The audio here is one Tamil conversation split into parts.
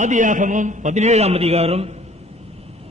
ஆதியாகமம் 17ஆம் அதிகாரம்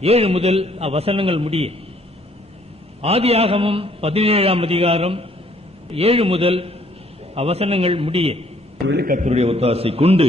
7 முதல் வசனங்கள் முடிய. ஆதியாகமம் 17ஆம் அதிகாரம் 7 முதல் வசனங்கள் முடிய. கர்த்தருடைய ஒத்தாசை கொண்டு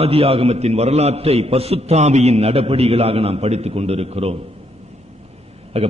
ஆதியாகமத்தின் வரலாற்றை பரிசுத்தாவியின் நடபடிகளாக நாம் படித்துக் கொண்டிருக்கிறோம்.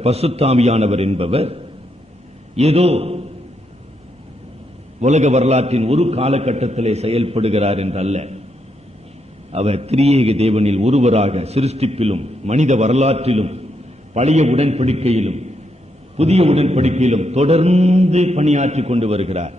பரிசுத்தாவியானவர் என்பவர் ஏதோ உலக வரலாற்றின் ஒரு காலகட்டத்திலே செயல்படுகிறார் என்றல்ல. அவர் திரியேக தேவனில் ஒருவராக சிருஷ்டிப்பிலும் மனித வரலாற்றிலும் பழைய உடன்படிக்கையிலும் புதிய உடன்படிக்கையிலும் தொடர்ந்து பணியாற்றிக் கொண்டு வருகிறார்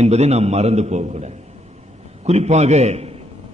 என்பதை நாம் மறந்து போகக்கூடாது. குறிப்பாக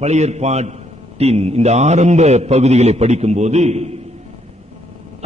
பழைய ஏற்பாட்டின் இந்த ஆரம்ப பகுதிகளை படிக்கும் போது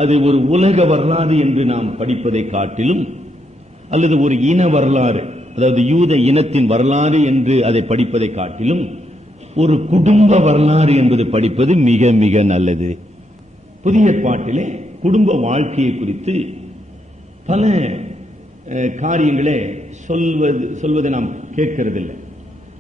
அது ஒரு உலக வரலாறு என்று நாம் படிப்பதை காட்டிலும், அல்லது ஒரு இன வரலாறு, அதாவது யூத இனத்தின் வரலாறு என்று அதை படிப்பதை காட்டிலும் ஒரு குடும்ப வரலாறு என்பது படிப்பது மிக மிக நல்லது. புதிய ஏற்பாட்டிலே குடும்ப வாழ்க்கையை குறித்து பல காரியங்களே சொல்வதை நாம் கேட்கிறதில்லை.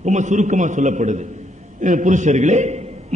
ரொம்ப சுருக்கமாக சொல்லப்படுது. புருஷர்களே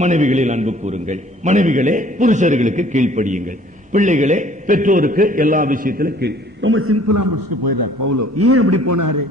மனைவிகளில் அன்பு கூறுங்கள், மனைவிகளே புருஷர்களுக்கு கீழ்ப்படியுங்கள், பிள்ளைகளே பெற்றோருக்கு எல்லா விஷயத்திலும் கீழ். ரொம்ப சிம்பிளா முடிச்சுட்டு போயிடுறார் பவுலோ. ஏன் அப்படி போனாரு?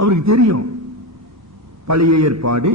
அவருக்கு தெரியும் பழைய ஏற்பாடு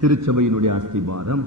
திருச்சபையினுடைய அஸ்திபாரம்,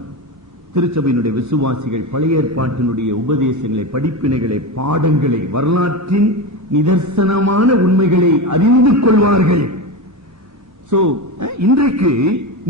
திருச்சபையினுடைய விசுவாசிகள் பழைய ஏற்பாட்டினுடைய உபதேசங்களை, படிப்பினைகளை, பாடங்களை, வரலாற்றின் நிதர்சனமான உண்மைகளை அறிந்து கொள்வார்கள். இன்றைக்கு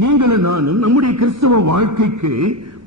நீங்களும் நானும் நம்முடைய கிறிஸ்தவ வாழ்க்கைக்கு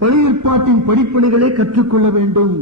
பழைய ஏற்பாட்டின் படிப்பினைகளை கற்றுக்கொள்ள வேண்டும்.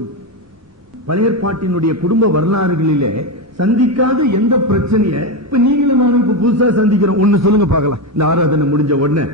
பழைய ஏற்பாட்டினுடைய குடும்ப வரலாறுகளிலே சந்திக்காத எந்த பிரச்சனைய இப்ப நீங்களும் நானும் இப்ப புதுசா சந்திக்கிறோம். ஒண்ணு சொல்லுங்க பார்க்கலாம். இந்த ஆராதனை முடிஞ்ச உடனே,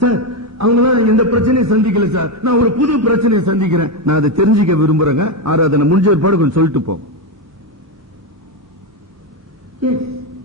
சார் அவங்களாம் எந்த பிரச்சனையை சந்திக்கல சார், நான் ஒரு புது பிரச்சனையை சந்திக்கிறேன், நான் அதை தெரிஞ்சுக்க விரும்புறேங்க, ஆராதனை முடிஞ்ச ஒரு பாடு கொஞ்சம் சொல்லிட்டு போ.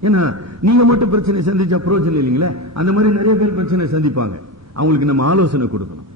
ஏன்னா நீங்க மட்டும் பிரச்சனை சந்திச்சா பிரயோஜனம் இல்லைங்களா? அந்த மாதிரி நிறைய பேர் பிரச்சனை சந்திப்பாங்க. அவங்களுக்கு நம்ம ஆலோசனை கொடுக்கணும்.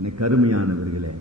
எனக்கு அருமையானவர்களே,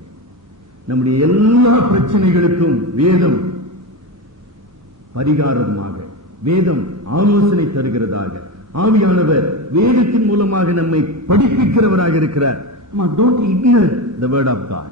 நம்முடைய எல்லா பிரச்சனைகளுக்கும் வேதம் பரிகாரமாக, வேதம் ஆலோசனை தருகிறதாக, ஆவியானவர் வேதத்தின் மூலமாக நம்மை படிப்பிக்கிறவராக இருக்கிறார். Don't ignore the word of God.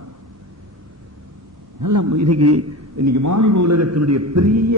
இன்னைக்கு வாலிப உலகத்தினுடைய பெரிய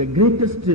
the greatest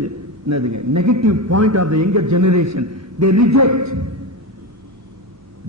negative point of the younger generation, they reject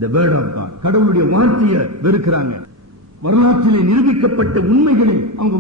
the word of God. கடவுளுடைய வார்த்தையை வெறுக்கிறாங்க. வரலாற்றிலே நிரூபிக்கப்பட்ட உண்மைகளை அவங்க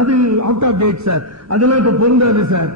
அது அவுட் ஆஃப் டேட் சார், அதெல்லாம் இப்ப பொருந்தாது சார்.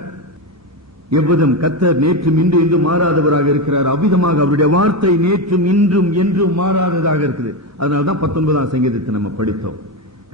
எவ்விதம் கர்த்தர் நேற்றும் இன்று என்றும் மாறாதவராக இருக்கிறார், அவ்விதமாக அவருடைய வார்த்தை நேற்றும் இன்றும் என்றும் மாறாததாக இருக்குது. அதனால்தான் 19ஆம் சங்கீதத்தை நம்ம படித்தோம்.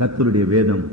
கர்த்தருடைய வேதம்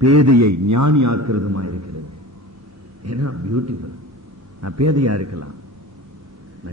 பேதையை ஞானி ஆக்கிறதுமா இருக்கிறது. ஏன்னா பியூட்டிஃபுல். நான் பேதையா இருக்கலாம்,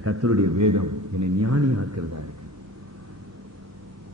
கர்த்தருடைய வேதம் என்னை ஞானி ஆக்கிறதா இருக்கு.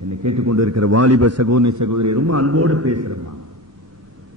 என்னை கேட்டுக்கொண்டிருக்கிற வாலிப சகோதரி சகோதரி, ரொம்ப அன்போடு பேசுறமா,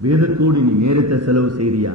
வேதத்தோடு நீ நேரத்தை செலவு செய்றியா?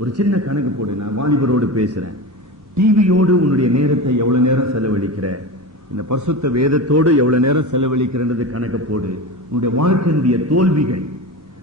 ஒரு சின்ன கணக்கு போடு. நான் வாலிபரோடு பேசுறேன். டிவியோடு உன்னுடைய நேரத்தை எவ்வளவு நேரம் செலவழிக்கிற, இந்த பரிசுத்த வேதத்தோடு எவ்வளவு நேரம் செலவழிக்கிறது கணக்கு போடு. உன்னுடைய வாழ்க்கையினுடைய தோல்விகள்,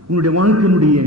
உன்னுடைய வாழ்க்கையினுடைய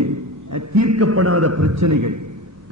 தீர்க்கப்படாத பிரச்சனைகள்,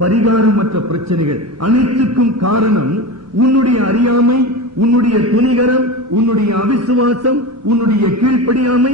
பரிகாரமற்ற பிரச்சனைகள் அனைத்துக்கும் காரணம் உன்னுடைய அறியாமை, உன்னுடைய துணிகரம், உன்னுடைய அவிசுவாசம், உன்னுடைய கீழ்ப்படியாமை,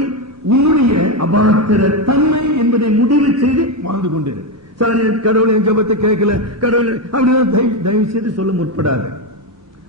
உன்னுடைய அபாத்திர தன்மை என்பதை முடிவு செய்து வாழ்ந்து கொண்டிரு. சார் கடவுளை ஜபத்தை கேட்கல, கடவுள் அப்படிதான் தயவு செய்து சொல்ல முற்படாது.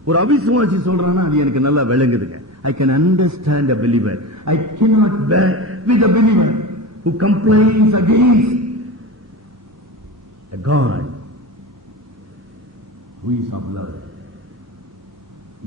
ஒரு அவிசுவாசி சொல்றானா அது எனக்கு நல்லா விளங்குதுங்க. I can understand a believer. I cannot bear with a believer who complains against a God who is of love.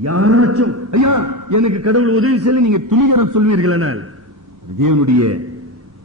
யாராச்சும் ஐயா எனக்கு கடவுள் உதவி செய்ய நீங்க துணிகரம் சொல்வீர்கள், தேவனுடைய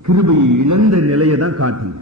கிருபையை இழந்த நிலையை தான் காட்டுங்க.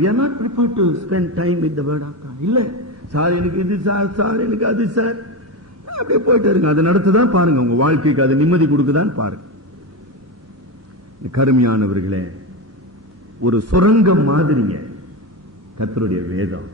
We are not prepared to spend time with the word of God. இல்ல சார் எனக்கு இது சார், சார் எனக்கு அது சார், அப்படியே போயிட்டு இருங்க. அதை நடத்துதான் பாருங்க, உங்க வாழ்க்கைக்கு அது நிம்மதி கொடுக்குதான் பாருங்க. கருமையானவர்களே, ஒரு சுரங்கம் மாதிரிங்க கர்த்தருடைய வேதம்.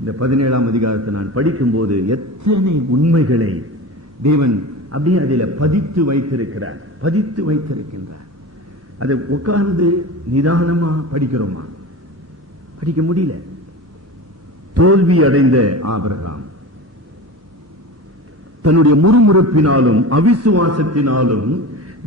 இந்த 17ஆம் அதிகாரத்தை நான் படிக்கும் போது எத்தனை உண்மைகளை தேவன் அப்படியே அதில் பதித்து வைத்திருக்கின்றார். அதை உட்கார்ந்து நிதானமா படிக்கிறோமா? படிக்க முடியல. தோல்வி அடைந்த ஆபிரகாம் தன்னுடைய முறுமுறுப்பினாலும் அவிசுவாசத்தினாலும்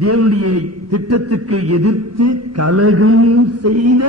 தேவனுடைய திட்டத்துக்கு எதிர்த்து கலகம் செய்த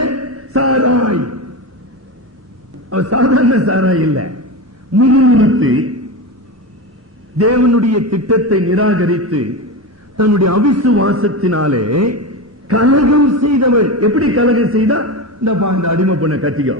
சாராய். அவர் சாதாரண சாராய் இல்ல, முறுமுறுத்து தேவனுடைய திட்டத்தை நிராகரித்து தன்னுடைய அவிசுவாசத்தினாலே கலகம் செய்தவள். எப்படி கலகம் செய்தா? இந்த அடிமை பண்ண கட்டிக்கோ.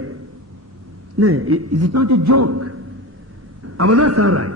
அவதான் சாராய்.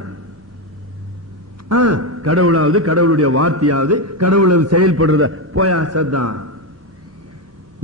கடவுளாவது கடவுளுடைய வார்த்தையாவது கடவுளை செயல்படுறத போயா சத்தான்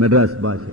மெட்ராஸ் பாஷை.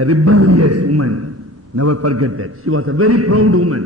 A rebellious woman, never forget that. She was a very proud woman.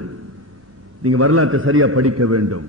நீங்க வரலாற்றை சரியா படிக்க வேண்டும்.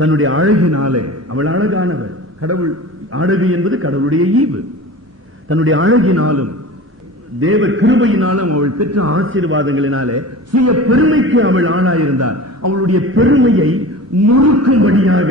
தன்னுடைய அழகினாலே அவள் அழகானவள். கடவுள் அழகு என்பது கடவுளுடைய ஈவு. தன்னுடைய அழகினாலும் தேவ கிருபையினாலும் அவள் பெற்ற ஆசீர்வாதங்களினாலே சுய பெருமைக்கு அவள் ஆளாயிருந்தாள். அவளுடைய பெருமையை நொறுக்கும்படியாக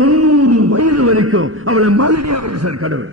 90 வயது வரைக்கும் அவளை மகிழ்ச்சியாக கடவுள்.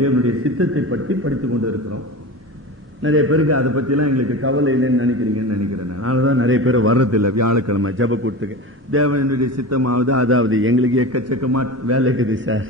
தேவனுடைய சித்தத்தை பற்றி படித்துக் கொண்டு இருக்கிறோம். நிறைய பேருக்கு அதை பத்தி எல்லாம் எங்களுக்கு கவலை இல்லைன்னு நினைக்கிறீங்கன்னு நினைக்கிறேன். அதனாலதான் நிறைய பேர் வர்றதில்லை. வியாழக்கிழமை ஜப கூட்டுக்கு தேவனுடைய சித்தமாவது அதாவது எங்களுக்கு எக்கச்சக்கமா வேலை இருக்குது சார்.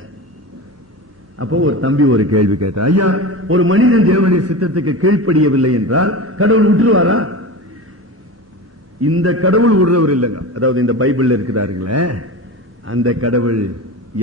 அப்போ ஒரு தம்பி ஒரு கேள்வி கேட்டார், ஐயா ஒரு மனிதன் தேவனுடைய சித்தத்துக்கு கீழ்ப்படியவில்லை என்றால் கடவுள் விட்டுருவாரா? இந்த கடவுள் விடுறவர் இல்லைங்க. அதாவது இந்த பைபிள்ல இருக்கிறாருங்களே அந்த கடவுள்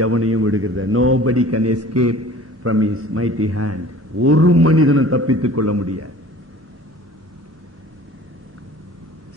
எவனையும் விடுகிறது. Nobody can escape from his mighty hand. ஒரு மனிதனும் தப்பித்துக் கொள்ள முடியாது.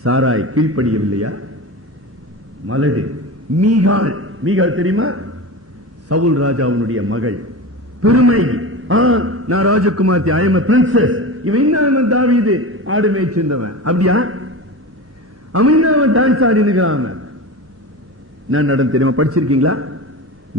சாராய் கீழ்ப்படியவில்லையா? மலடு மீகாள் தெரியுமா? சவுல் ராஜாவுடைய மகள். பெருமை, நான் ராஜகுமார்த்தி, ஐ எம் எ பிரின்சஸ். இவன் தாவீது ஆடு மேய்ச்சிருந்தவன். அப்படியா? அவன் டான்ஸ் ஆடினுக்காம நான் நடந்து தெரியுமா? படிச்சிருக்கீங்களா?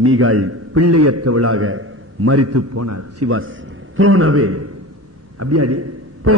மீகாள் பிள்ளையற்றவளாக மரித்து போனாள். she was thrown away. அப்படியாடி போ.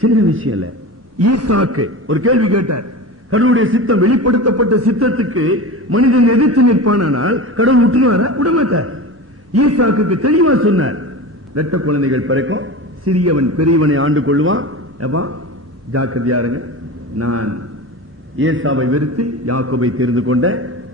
சின்ன விஷயம் இல்ல. ஈசாக்கு ஒரு கேள்வி கேட்டார். கடவுளுடைய சித்தம் வெளிப்படுத்தப்பட்ட சித்தத்துக்கு மனிதன் எதிர்த்து நிற்பானால் கடவுள் விட்டுருவாரா? விடமாட்டார். ஈசாக்கு தெளிவா சொன்னார், இரட்ட குழந்தைகள் பிறக்கும், சிறியவன் பெரியவனை ஆண்டு கொள்வான். ஜாக்கிரதையாருங்க, நான் ஏசாவை வெறுத்து யாக்கோபை தெரிந்து கொண்ட,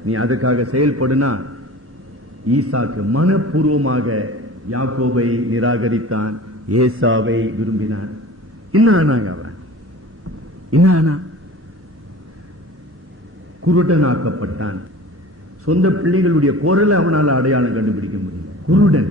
நீ அதுக்காக செயல்படுனா. ஈசாக்கு மனப்பூர்வமாக யாக்கோபை நிராகரித்தான், ஏசாவை விரும்பினான். என்ன ஆனாங்க? அவன் என்ன ஆனா? குருடனாக்கப்பட்டான். சொந்த பிள்ளைகளுடைய குரலை அவனால் அடையாளம் கண்டுபிடிக்க முடியும். குருடன்.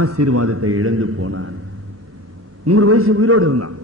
ஆசீர்வாதத்தை இழந்து போனான். 100 வயசு உயிரோடு இருந்தான்.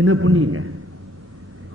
என்ன புண்ணியங்க?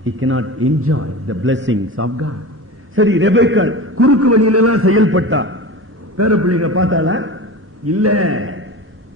he cannot enjoy the blessings of God. சரி, ரெபெக்காள் குறுக்கு வழியிலெல்லாம் செயல்பட்டா. பேர பிள்ளைங்க பார்த்தாளா? இல்ல.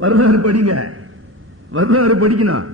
வரலாறு படிங்க, வரலாறு படிக்கணும்.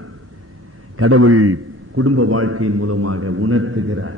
கடவுள் குடும்ப வாழ்க்கையின் மூலமாக உணர்த்துகிறார்.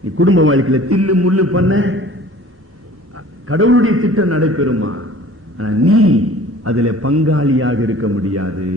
நீ குடும்ப வாழ்க்கையில தில்லு முள்ளு பண்ண கடவுளுடைய திட்டம் நடைபெறுமா? நீ அதுல பங்காளியாக இருக்க முடியாது.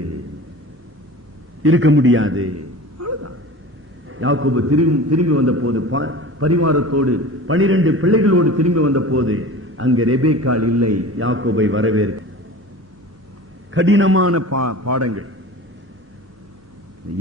அவ்வளவுதான். யாக்கோபு திரும்பி வந்த போது பரிவாரத்தோடு 12 பிள்ளைகளோடு திரும்பி வந்த போது அங்க ரெபெக்காள் இல்லை. யாக்கோபை வரவேற்க கடினமான பாடங்கள்.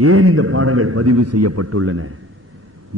ஏன் இந்த பாடங்கள் பதிவு செய்யப்பட்டுள்ளன?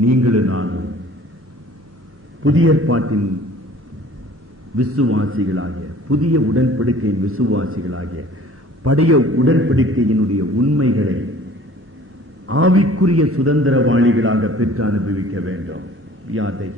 நீங்களும் நானும் புதிய ஏற்பாட்டின் விசுவாசிகளாகிய, புதிய உடன்படிக்கையின் விசுவாசிகளாகிய, பழைய உடன்படிக்கையினுடைய உண்மைகளை ஆவிக்குரிய சுதந்திரவாளிகளாக பெற்று அனுபவிக்க வேண்டும். We are the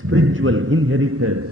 spiritual inheritors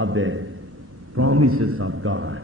of the promises of God.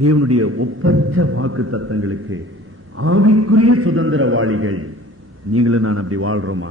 தேவனுடைய ஒப்பற்ற வாக்கு தத்தங்களுக்கு ஆவிக்குரிய சுதந்திரவாளிகள். நீங்களும் நான் அப்படி வாழ்றோமா?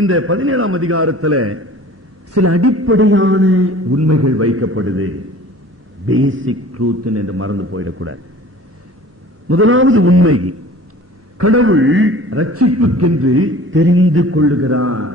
இந்த 17ஆம் அதிகாரத்தில் சில அடிப்படையான உண்மைகள் வைக்கப்படுது. பேசிக் ட்ரூத் என்று மறந்து போயிடக்கூடாது. முதலாவது உண்மை, கடவுள் ரட்சிப்புக்கென்று தெரிந்து கொள்ளுகிறார்.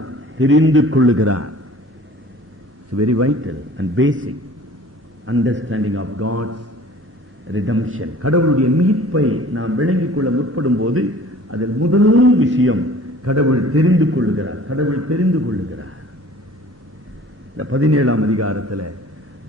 It's very vital and basic understanding of God's redemption. கடவுளுடைய மீட்பை நாம் விளங்கிக் கொள்ள முற்படும் போது அதில் முதல் விஷயம் கடவுள் தெரிந்து கொள்ளுகிறார். இந்த 17ஆம் அதிகாரத்தில்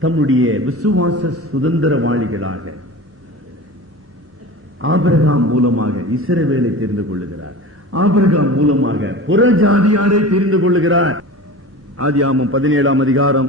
தம்முடைய விசுவாச சுதந்திரவாளிகளாக ஆபிரகாம் மூலமாக இஸ்ரவேலை தெரிந்து கொள்ளுகிறார். ஆபிரகாம் மூலமாக புறஜாதியாரை தெரிந்து கொள்ளுகிறார். ஆதியாகமம் 17ஆம் அதிகாரம்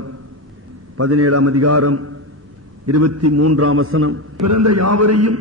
23ஆம் வசனம். பிறந்த யாவரையும்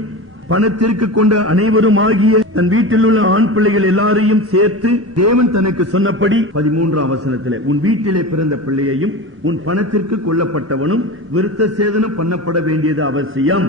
பணத்திற்கு கொண்ட அனைவரும் ஆகிய தன் வீட்டில் உள்ள ஆண் பிள்ளைகள் எல்லாரையும் சேர்த்து தேவன் தனக்கு சொன்னபடி 13ஆம் வசனத்திலே உன் வீட்டிலே பிறந்த பிள்ளையையும் உன் பணத்திற்கு கொல்லப்பட்டவனும் விருத்த சேதனம் பண்ணப்பட வேண்டியது அவசியம்.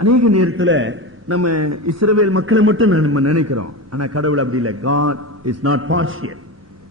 அநேக நேரத்தில் நம்ம இஸ்ரவேல் மக்களை மட்டும் நம்ம நினைக்கிறோம். ஆனா கடவுள் அப்படி இல்லை. God is not partial.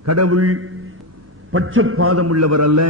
கடவுள் பட்சபாதம் உள்ளவர் அல்ல.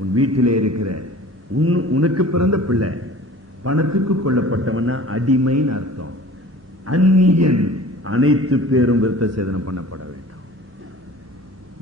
உன் வீட்டிலே இருக்கிற உனக்கு பிறந்த பிள்ளை பணத்துக்கு கொல்லப்பட்டவனா அடிமைன்னு அர்த்தம். அந்நியன் அனைத்து பேரும் விருத்த சேதனம் பண்ணப்பட வேண்டும்.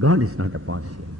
God is not a partial.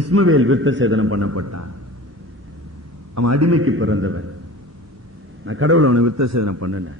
இஸ்மவேல் விருத்த சேதனம் பண்ணப்பட்டான். அவன் அடிமைக்கு பிறந்தவன். நான் கடவுள் அவனை விருத்த சேதனம் பண்ண.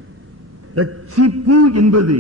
ரட்சிப்பு என்பது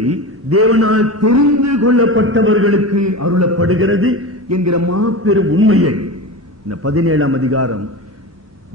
தேவனால் தெரிந்து கொள்ளப்பட்டவர்களுக்கு அருளப்படுகிறது என்கிற மாபெரும் உண்மையை இந்த 17ஆம் அதிகாரம்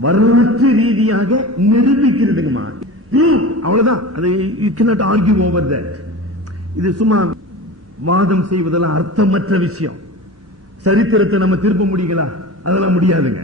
வரலாற்று ரீதியாக நிரூபிக்கிறதுமா. அவ்வளவுதான். அதை you cannot argue over that. இது சும்மா வாதம் செய்வதெல்லாம் அர்த்தமற்ற விஷயம். சரித்திரத்தை நம்ம திருப்ப முடியுங்களா? அதெல்லாம் முடியாதுங்க.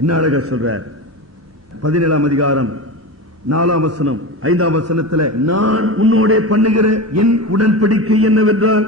என்ன அழகா சொல்றார் 17ஆம் அதிகாரம் 4ஆம் வசனம் 5ஆம் வசனத்துல நான் உன்னோட பண்ணுகிற என் உடன்படிக்கை என்னவென்றால்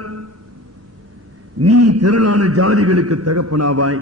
நீ திரளான ஜாதிகளுக்கு தகப்பனாவாய்,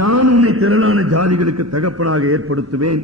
நான் உன்னை திரளான ஜாதிகளுக்கு தகப்பனாக ஏற்படுத்துவேன்.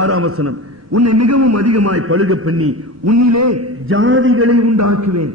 6ஆம் வசனம் உன்னை மிகவும் அதிகமாய் பழுக பண்ணி உன்னிலே ஜாதிகளை உண்டாக்குவேன்.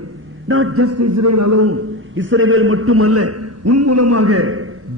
Not just Israel alone. இஸ்ரவேல் மட்டுமல்ல, உன் மூலமாக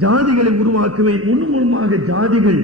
ஜாதிகளை உருவாக்குவேன். உன் மூலமாக ஜாதிகள்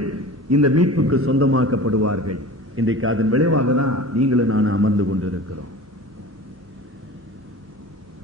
இந்த மீட்புக்கு சொந்தமாக்கப்படுவார்கள். இன்றைக்கு அதன் விளைவாக தான் நீங்களும் நான் அமர்ந்து கொண்டிருக்கிறோம்.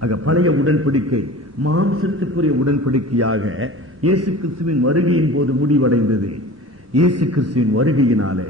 ஆக பழைய உடன்படிக்கை மாம்சத்துக்குரிய உடன்படிக்கையாக இயேசு கிறிஸ்துவின் வருகையின் போது முடிவடைந்தது. இயேசு கிறிஸ்துவின் வருகையினாலே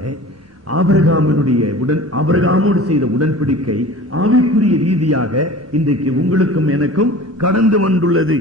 ஆபிரகாமோடு செய்த உடன்படிக்கை ஆவிக்குரிய ரீதியாக இன்றைக்கு உங்களுக்கும் எனக்கும் கடந்து வந்துள்ளது.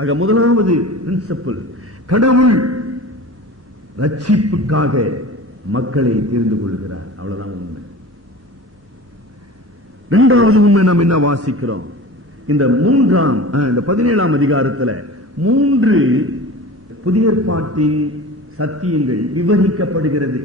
ஆக முதலாவது பிரின்சிபிள், கடவுள் ரட்சிப்புக்காக மக்களை தெரிந்து கொள்கிறார். அவ்வளவுதான் உண்மை. இரண்டாவது உண்மை நாம் என்ன வாசிக்கிறோம்? இந்த 17ஆம் அதிகாரத்தில் 3 புதிய ஏற்பாட்டின் சத்தியங்கள் விவரிக்கப்படுகிறது.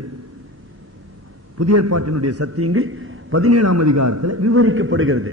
புதிய ஏற்பாட்டினுடைய சத்தியங்கள் 17ஆம் அதிகாரத்தில் விவரிக்கப்படுகிறது.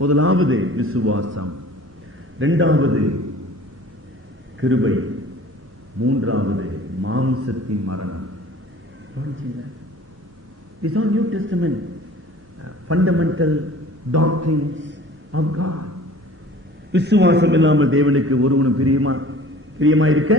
முதலாவது விசுவாசம், இரண்டாவது கிருபை, மூன்றாவது மாம்சத்தின் மரணம். These are New Testament fundamental doctrines of God. விசுவாசம் இல்லாமல் தேவனுக்கு ஒருவனும் பிரியமா இருக்க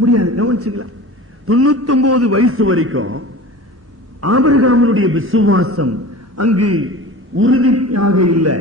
முடியாது. கவனிச்சுங்களா? 99 வயசு வரைக்கும் ஆபிரகாமுடைய விசுவாசம் அங்கு உறுதியாக இல்லை,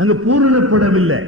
அங்கு பூரணப்படவில்லை.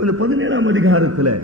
17ஆம் அதிகாரத்தில்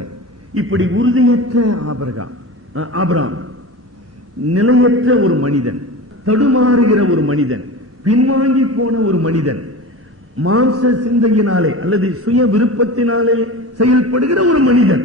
இப்படி உறுதியற்ற ஆபிரகாம், நிலையற்ற ஒரு மனிதன், தடுமாறுகிற ஒரு மனிதன், பின்வாங்கி போன ஒரு மனிதன், மாம்ச சிந்தையினாலே அல்லது சுய விருப்பத்தினாலே செயல்படுகிற ஒரு மனிதன்,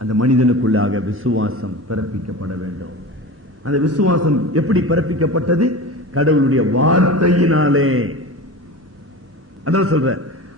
அந்த மனிதனுக்குள்ளாக விசுவாசம் பிறப்பிக்கப்பட வேண்டும். அந்த விசுவாசம் எப்படி பிறப்பிக்கப்பட்டது? கடவுளுடைய வார்த்தையினாலே. அதான் சொல்ற.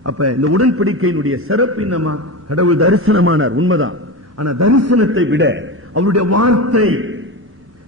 அப்ப இந்த உடன்படிக்கையினுடைய சிறப்பு என்னமா? கடவுள் தரிசனமானார், உண்மைதான். ஆனா தரிசனத்தை விட அவருடைய வார்த்தை,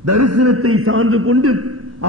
தரிசனத்தை சார்ந்து கொண்டு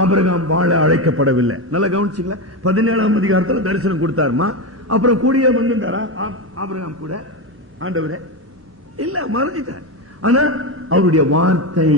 ஆபிரகாம் வாழ அழைக்கப்படவில்லை. நல்லா கவனிச்சுங்களா? 17ஆம் அதிகாரத்தில் தரிசனம் கொடுத்தாருமா, அப்புறம் கூடிய வந்துட்டாரா ஆபிரகாம் கூட? ஆண்டவரே இல்ல, மறந்துட்டார். ஆனா அவருடைய வார்த்தை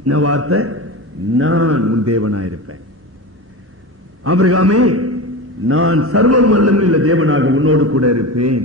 என்ன வார்த்தை? நான் உன் தேவனாயிருப்பேன். ஆபிரகாமே, நான் சர்வ வல்லமையுள்ள தேவனாக உன்னோடு கூட இருப்பேன்,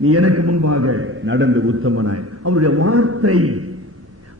நீ எனக்கு முன்பாக நடந்து உத்தமனாய். அவருடைய வார்த்தை,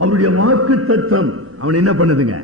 அவருடைய வாக்கு தத்துவம் அவன் என்ன பண்ணுதுங்க?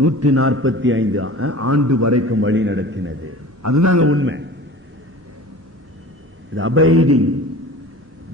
145 ஆண்டு வரைக்கும் வழி நடத்தினது. அதுதாங்க உண்மை. The abiding,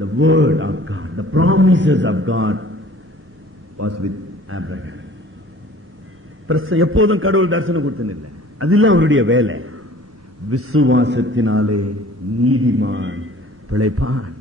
the word of God, the promises of God was with Abraham. எப்போதும் கடவுள் தரிசனம் கொடுத்ததில்லை, அதில் அவருடைய வேலை. விசுவாசத்தினாலே நீதிமான் பிழைப்பான்.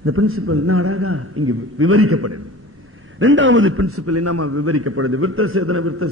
இந்த பிரின்சிபல் என்ன அழகா இங்க விவரிக்கப்படுது. இரண்டாவது பிரின்சிபல் என்னமா விவரிக்கப்படுது? விருத்த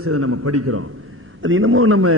சேதனம் நம்ம படிக்கிறோம். அது என்னமோ நம்ம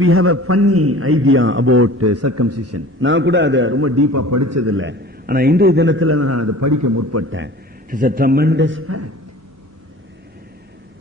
we have a funny idea about circumcision. நான் கூட அதை ரொம்ப டீப்பா படிச்சது இல்ல. ஆனா இன்றைய தினத்துல நான் அதை படிக்க முற்பட்டேன். It is a tremendous fact.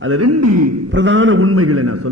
அது ரெண்டு பிரதான உண்மைகளை நான்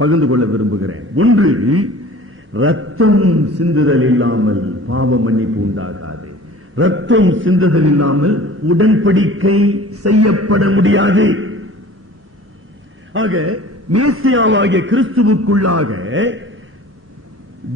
பகிர்ந்து கொள்ள விரும்புகிறேன். ஒன்று, ரத்தம் சிந்துதல் இல்லாமல் பாவ மன்னிப்பு உண்டாகாது. ரத்தம் சிந்துதல் இல்லாமல் உடன்படிக்கை செய்யப்பட முடியாது. ஆக மேசியாவாகிய கிறிஸ்துவுக்குள்ளாக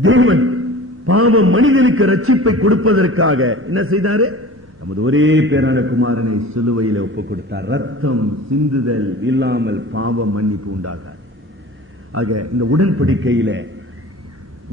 தேவன் பாவ மனிதனுக்கு ரட்சிப்பை கொடுப்பதற்காக என்ன செய்தாரு? நமது ஒரே பேரான குமாரனை சிலுவையில ஒப்புக் கொடுத்தார். ரத்தம் சிந்துதல் இல்லாமல் பாவ மன்னிப்பு உண்டாகாது. ஆக இந்த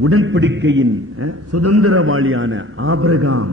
உடன்படிக்கையின் சுதந்திரவாளியான ஆபிரகாம்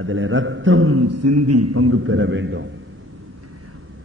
அதுல ரத்தம் சிந்தி பங்கு பெற வேண்டும்.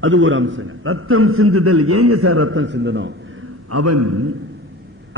அது ஒரு அம்சம். ரத்தம் சிந்துதல். ஏங்க சார் ரத்தம் சிந்தனும்?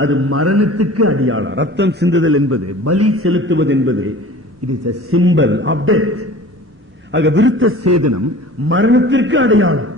அது மரணத்துக்கு அடையாளம். ரத்தம் சிந்துதல் என்பது, பலி செலுத்துவது என்பது, it is a symbol of death. ஆக விருத்த சேதனம் மரணத்திற்கு அடையாளம்.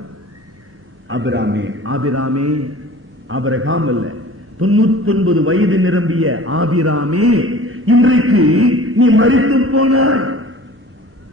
ஆபிரகாம் அல்ல, 99 வயது நிரம்பிய ஆபிராமே, இன்றைக்கு நீ மரித்து போனாய்.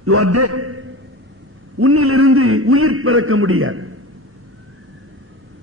You are dead. உன்னிலிருந்து உயிர் பிறக்க முடியாது.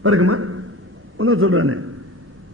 பிறக்குமா? சொல்றானே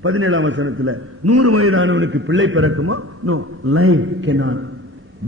17ஆம் வசனத்துல 100 வயதானவனுக்கு பிள்ளை பிறக்குமா? No, life cannot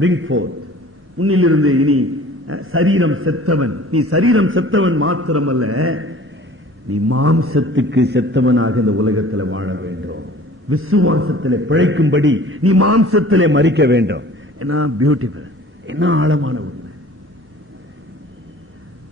bring forth. உன்னிலிருந்து இனி சரீரம் செத்தவன். நீ சரீரம் செத்தவன் மாத்திரமல்ல, நீ மாம்சத்துக்கு செத்தவனாக இந்த உலகத்தில் வாழ வேண்டும். விசுவாசத்திலே பிழைக்கும்படி நீ மாம்சத்திலே மரிக்க வேண்டும். என்ன பியூட்டிஃபுல், என்ன ஆழமான உண்மை.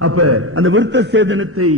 அப்ப அந்த விருத்த சேதனத்தை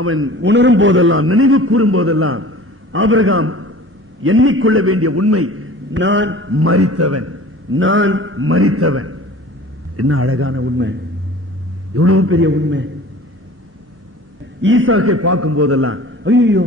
அவன் உணரும் போதெல்லாம், நினைவு கூறும் போதெல்லாம் ஆபிரகாம் எண்ணிக்கொள்ள வேண்டிய உண்மை, நான் மரித்தவன். என்ன அழகான உண்மை, எவ்வளவு பெரிய உண்மை. ஈசாக்கை பார்க்கும் போதெல்லாம், ஐயோ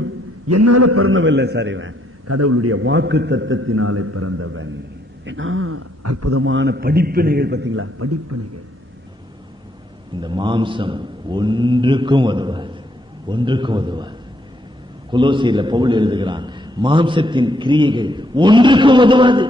என்னால பிறந்தவல்ல சார், இவன் கடவுளுடைய வாக்கு தத்தத்தினாலே பிறந்தவன். அற்புதமான படிப்பினைகள். பார்த்தீங்களா? படிப்பினைகள். இந்த மாம்சம் ஒன்றுக்கும் உதவாது. கொலோசியர்ல பவுல் எழுதுகிறான், மாம்சத்தின் கிரியைகள் ஒன்றுக்கும் உதவாது.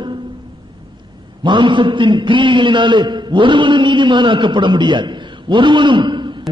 மாம்சத்தின் கிரியைகளினாலே ஒருவனும் நீதிமானாக்கப்பட முடியாது. ஒருவனும்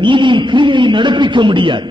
நீதியின் கிரியையை நடப்பிக்க முடியாது.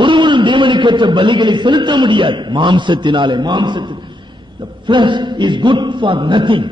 ஒருவனும் தேவனுக்கேற்ற பலிகளை செலுத்த முடியாது. மாம்சத்தினாலே. The flesh is good for nothing.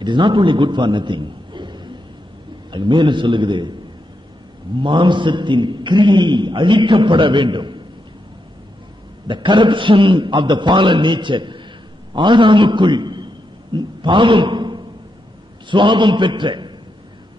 It is not only good for nothing. அது மேலும் சொல்லுகிறது, மாம்சத்தின் கிரியை அழிக்கப்பட வேண்டும். The corruption of the fallen nature. ஆதாமுக்குள் பாவம் சுவாபம் பெற்ற,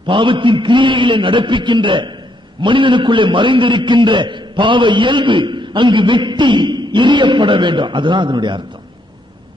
பாவத்தின் கிரியைகளை நடப்பிக்கின்ற மனிதனுக்குள்ளே மறைந்திருக்கின்ற பாவ இயல்பு அங்கு வெட்டி எரியப்பட வேண்டும். அதுதான் அதனுடைய அர்த்தம்.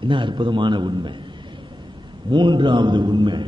என்ன அற்புதமான உண்மை. மூன்றாவது உண்மை,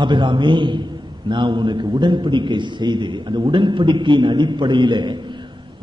ஆபிரகாமே, நான் உனக்கு உடன்படிக்கை செய்து அந்த உடன்படிக்கையின் அடிப்படையில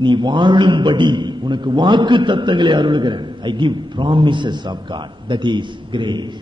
நீ வாழும்படி உனக்கு வாக்கு தத்தங்களை அருளுகிறேன். I give promises of God, that is grace.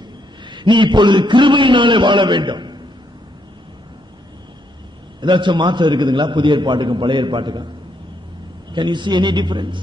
நீ இப்பொழுது கிருபையினாலே வாழ வேண்டும். ஏதாச்சும் மாற்றம் இருக்குதுங்களா புதிய ஏற்பாட்டுக்கும் பழைய ஏற்பாட்டுக்கும்? Can you see any difference?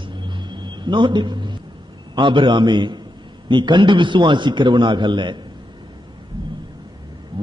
No difference. ஆபிரகாமே, நீ கண்டு விசுவாசிக்கிறவனாக அல்ல,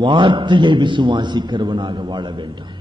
வார்த்தையை விசுவாசிக்கிறவனாக வாழ வேண்டும்.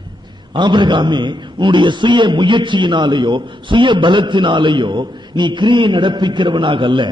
ஆபிரகாமே, உன்னுடைய சுய முயற்சியினாலேயோ சுய பலத்தினாலேயோ நீ கிரியை நடப்பிக்கிறவனாக அல்ல,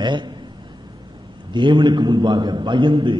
தேவனுக்கு முன்பாக பயந்து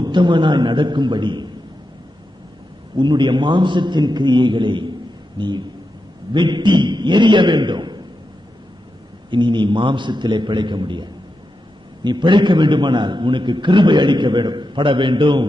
உத்தமனாய் நடக்கும்படி உன்னுடைய மாம்சத்தின் கிரியைகளை நீ வெட்டி எறிய வேண்டும். இனி நீ மாம்சத்திலே பிழைக்க முடியாது. நீ பிழைக்க வேண்டுமானால் உனக்கு கிருபை அளிக்கப்பட வேண்டும்.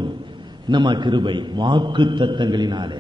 என்னமா கிருபை? வாக்கு தத்தங்களினாலே.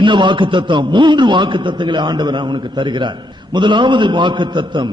என்ன வாக்கு தத்தம்? 3 வாக்கு தத்தங்களை ஆண்டவர் உனக்கு தருகிறார். முதலாவது வாக்கு தத்தம்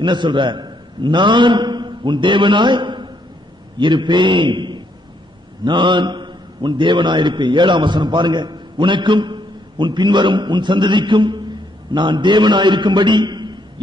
என்ன சொல்ற? நான் உன் தேவனாய் இருப்பேன். நான் உன் தேவனாய் இருப்பேன். 7ஆம் வசனம் பாருங்க. உனக்கும் உன் பின்வரும் உன் சந்ததிக்கும் நான் தேவனாயிருக்கும்படி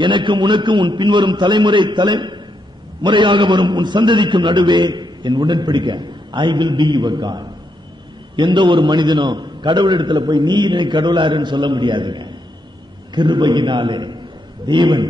எனக்கும் உனக்கும் உன் பின்வரும் தலைமுறையாக வரும் உன் சந்ததிக்கும் நடுவே என் உடன்படிக்கை. I will be your God. எந்த ஒரு மனிதனும் கடவுளிடத்துல போய் நீ கடவுளாருன்னு சொல்ல முடியாதுங்க. கிருபையினாலே தேவன்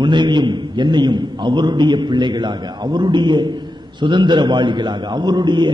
உன்னையும் என்னையும் அவருடைய பிள்ளைகளாக, அவருடைய சுதந்திரவாளிகளாக, அவருடைய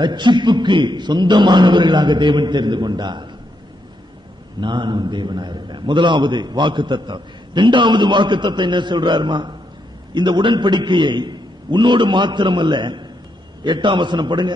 ரட்சிப்புக்கு சொந்தமானவர்களாக தேவன் தெரிந்து கொண்டார். நான் உன் தேவனாக இருப்பேன். முதலாவது வாக்குத்தத்தம். இரண்டாவது வாக்குத்தத்தம் என்ன சொல்றாருமா? இந்த உடன்படிக்கையை உன்னோடு மாத்திரமல்ல, 8ஆம் வசனம் படுங்க.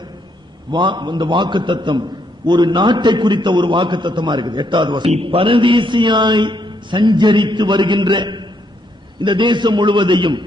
இந்த வாக்குத்தத்தம் ஒரு நாட்டை குறித்த ஒரு வாக்குத்தத்தமா இருக்குது. 8வது வசனம், பரதேசியாய் சஞ்சரித்து வருகின்ற இந்த தேசம் முழுவதையும்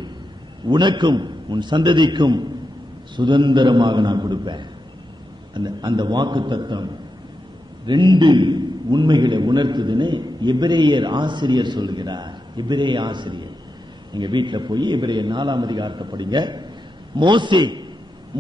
உனக்கும் உன் சந்ததிக்கும் சுதந்திரமாக நான் கொடுப்பேன். அந்த வாக்குத்தத்தம் 2 உண்மைகளை உணர்த்துதுன்னு எபிரேயர் ஆசிரியர் சொல்கிறார். எபிரேய ஆசிரியர், நீங்க வீட்டில் போய் எபிரேயர் 4ஆம் அதிகாரத்தை படிங்க.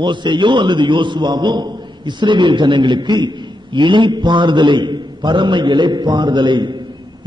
மோசேயோ அல்லது யோசுவாவோ இஸ்ரவேல் ஜனங்களுக்கு இளைப்பாறுதலை, பரம இளைப்பாறுதலை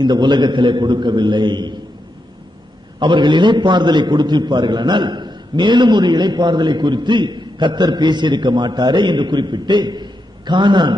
இந்த உலகத்திலே கொடுக்கவில்லை. அவர்கள் இளைப்பாறுதலை கொடுத்திருப்பார்கள், ஆனால் மேலும் ஒரு இளைப்பாறுதலை குறித்து கர்த்தர் பேசியிருக்க மாட்டாரே என்று குறிப்பிட்டு, கானான்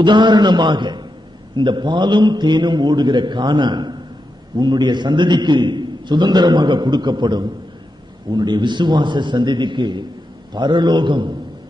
உதாரணமாக, இந்த பாலும் தேனும் ஓடுகிற கானான் உன்னுடைய சந்ததிக்கு சுதந்திரமாக கொடுக்கப்படும். உன்னுடைய விசுவாச சந்ததிக்கு பரலோகம்,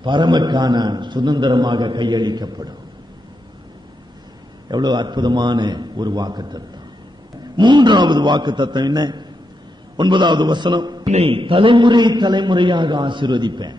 பரம கானான் சுதந்திரமாக கையளிக்கப்படும். எவ்வளவு அற்புதமான ஒரு வாக்குத்தத்தம். 3வது வாக்குத்தத்தம் என்ன? 9வது வசனம், என்னை தலைமுறையாக ஆசீர்வதிப்பேன்.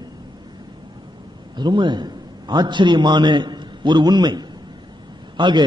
ரொம்ப ஆச்சரியமான ஒரு உண்மை. ஆக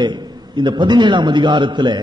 இந்த 17ஆம் அதிகாரத்தில்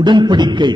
உடன்படிக்கை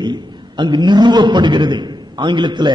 அங்கு நிறுவப்படுகிறது. ஆங்கிலத்தில்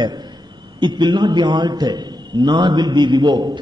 it will not be altered nor will be revoked.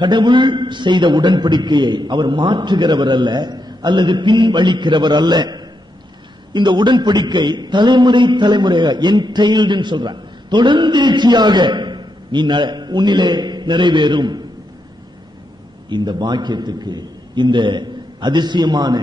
கடவுள் செய்த உடன்படிக்கையை அவர் மாற்றுகிறவர் அல்ல, அல்லது பின்வழிக்கிறவர் அல்ல. இந்த உடன்படிக்கை தலைமுறையாக என்டைல்டு சொல்றார், தொடர்ந்தேச்சியாக நீ உன்னிலே நிறைவேறும். இந்த பாக்கியத்துக்கு, இந்த அதிசயமான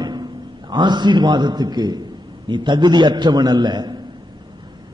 ஆசீர்வாதத்துக்கு நீ தகுதியற்றவன் அல்ல.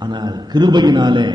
ஆனால் கிருபையினாலே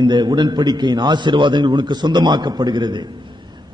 இந்த உடன்படிக்கையின் ஆசீர்வாதங்கள் உனக்கு சொந்தமாக்கப்படுகிறது.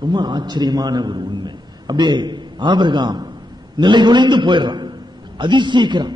ரொம்ப ஆச்சரியமான ஒரு உண்மை. அப்படியே ஆபிரகாம் நிலைகுலைந்து போயிடுறான், அதிசயிக்கிறான்.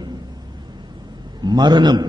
மரணம்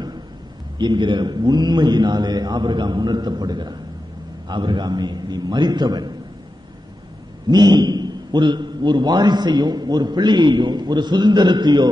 என்கிற உண்மையினாலே ஆபிரகாம் உணர்த்தப்படுகிறான். ஆபிரகாமே, நீ மரித்தவன். நீ ஒரு வாரிசையோ, ஒரு பிள்ளையையோ, ஒரு சுதந்திரத்தையோ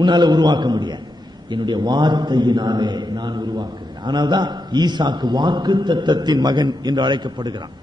உன்னால உருவாக்க முடியாது. என்னுடைய வார்த்தையினாலே நான் உருவாக்குகிறேன். ஆனால்தான் ஈசாக்கு வாக்கு தத்தத்தின் மகன் என்று அழைக்கப்படுகிறான்.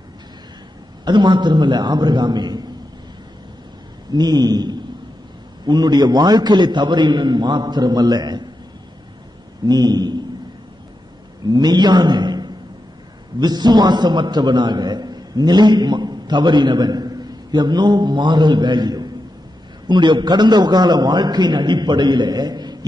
அது மாத்திரமல்ல, ஆபிரகாமே, நீ உன்னுடைய வாழ்க்கையில தவறினன் மாத்திரமல்ல, நீ மெய்யான விசுவாசமற்றவனாக நிலை தவறினவன். You have no moral value. உன்னுடைய கடந்த கால வாழ்க்கையின் அடிப்படையில்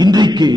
இன்றைக்கு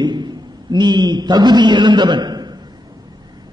நீ தகுதி இழந்தவன்.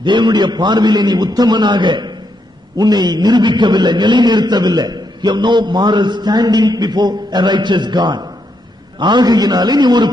தேவனுடைய பார்வையிலே நீ உத்தமனாக உன்னை நிரூபிக்கவில்லை, நிலைநிறுத்தவில்லை. You have no moral standing before a righteous God. ஆகையினாலே நீ ஒரு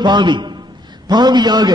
பாவியாக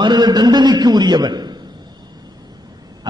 மரண தண்டனைக்கு உரியவன்.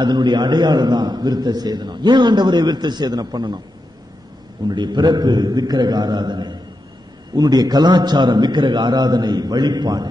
அதனுடைய அடையாளம் தான் விருத்த சேதனம். ஏன் ஆண்டவரை விருத்த சேதனம் பண்ணணும்? உன்னுடைய பிறப்பு விக்கிரக ஆராதனை, உன்னுடைய கலாச்சாரம் விக்கிரக ஆராதனை வழிபாடு,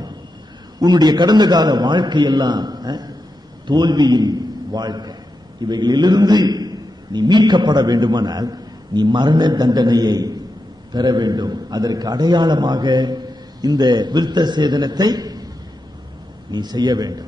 உன்னுடைய கடந்த கால வாழ்க்கையெல்லாம் தோல்வியின் வாழ்க்கை. இவைகளிலிருந்து நீ மீட்கப்பட வேண்டுமானால் நீ மரண தண்டனையை பெற வேண்டும். அதற்கு அடையாளமாக இந்த விருத்த சேதனத்தை நீ செய்ய வேண்டும்.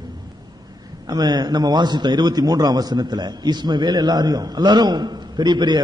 நம்ம வாசித்தோம் 23ஆம் வசனத்துல, இஸ்மவேல் எல்லாரும் பெரிய பெரிய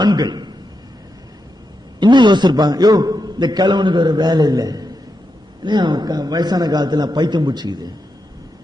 ஆண்கள் என்ன யோசிச்சிருப்பாங்க? யோ, இந்த கிழவனுக்கு ஒரு வேலை இல்லை, வயசான காலத்துல பைத்தியம் பிடிச்சிக்குது,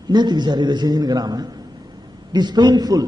என்னத்துக்கு சார் இதை செஞ்சுக்கிறாம? It is painful.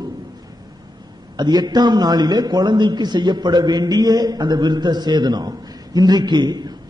அது 8ஆம் நாளிலே குழந்தைக்கு செய்யப்பட வேண்டிய அந்த விருத்த சேதனம் இன்றைக்கு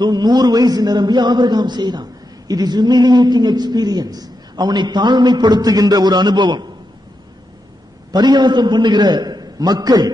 100 வயசு நிரம்பிய ஆபிரகாம் செய்யறான். It is humiliating experience. அவனை தாழ்மைப்படுத்துகின்ற ஒரு அனுபவம். பரியாசம் பண்ணுகிற மக்கள்,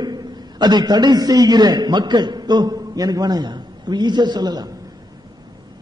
அதை தடை செய்கிற மக்கள், ஓ எனக்கு வேணாயா, ஈஸியா சொல்லலாம்.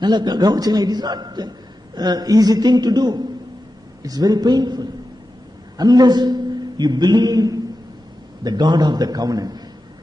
நல்லா கவனிச்சுங்களா? It is not easy thing to do. It's very painful. Unless you believe the God of the covenant.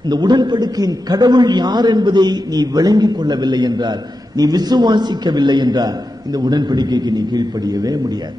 இந்த உடன்படிக்கையின் கடவுள் யார் என்பதை நீ விளங்கிக் கொள்ளவில்லை என்றால், நீ விசுவாசிக்கவில்லை என்றால், இந்த உடன்படிக்கைக்கு நீ கீழ்ப்படியவே முடியாது.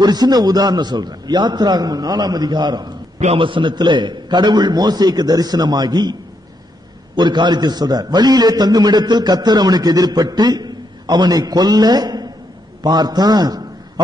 ஒரு சின்ன உதாரணம் சொல்றேன். யாத்திராகமம் 4ஆம் அதிகாரம் 4ஆம் வசனத்திலே கடவுள் மோசேக்கு தரிசனமாகி ஒரு காரியத்தை சொல்றார். வழியிலே தங்கும் இடத்தில் கர்த்தர் அவனுக்கு எதிர்ப்பட்டு அவனை கொல்ல பார்த்தார்.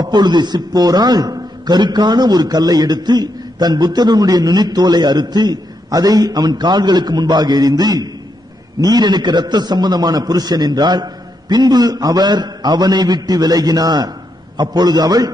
அப்பொழுது சிப்போரால் கருக்கான ஒரு கல்லை எடுத்து தன் புத்திரனுடைய நுனித்தோலை அறுத்து அதை அவன் கால்களுக்கு முன்பாக எறிந்து, நீர் எனக்கு இரத்த சம்பந்தமான புருஷன் என்றால், பின்பு அவர் அவனை விட்டு விலகினார். அப்பொழுது அவள்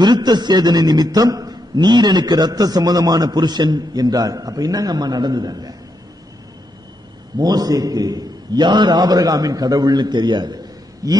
விருத்த சேதனை நிமித்தம் நீர் எனக்கு இரத்த சம்பந்தமான புருஷன் என்றாள். அப்ப என்னங்க அம்மா நடந்ததாங்க? மோசேக்கு யார் ஆபிரகாமின் கடவுள்னு தெரியாது,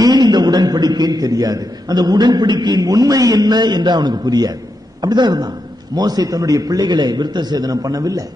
ஏன் இந்த உடன்படிக்கைன்னு தெரியாது, அந்த உடன்படிக்கையின் உண்மை என்ன என்று அவனுக்கு புரியாது. அப்படிதான் இருந்தான். மோசே தன்னுடைய பிள்ளைகளை விருத்த சேதனம் பண்ணவில்லை.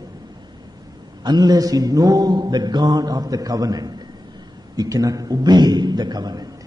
Unless you know the God of the covenant, you cannot obey the covenant.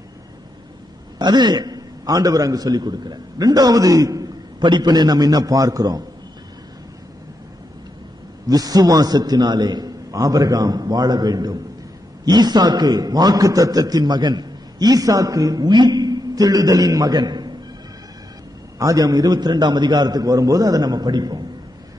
அது ஆண்டவர் அங்கு சொல்லிக் கொடுக்கிறார். இரண்டாவது படிப்பினை நாம் என்ன பார்க்கிறோம்? விசுவாசத்தினாலே ஆபிரகாம் வாழ வேண்டும். ஈசாக்கு வாக்குத்தத்தத்தின் மகன், ஈசாக்கு உயிர்த்தெழுதலின் மகன். ஆதியாகமம் 22ஆம் அதிகாரத்துக்கு வரும்போது அதை நம்ம படிப்போம்.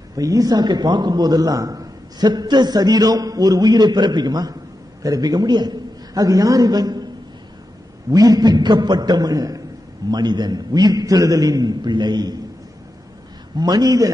இப்ப ஈசாக்கை பார்க்கும் போதெல்லாம் செத்த சரீரம் ஒரு உயிரை பிறப்பிக்குமா? பிறப்பிக்க முடியாது. ஆக யார் இவன்? உயிர்ப்பிக்கப்பட்ட மனிதன், உயிர்த்தெழுதலின் பிள்ளை. மனித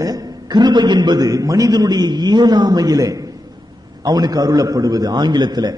கிருபை என்பது மனிதனுடைய இயலாமையிலே அவனுக்கு அருளப்படுவது. ஆங்கிலத்தில்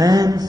man's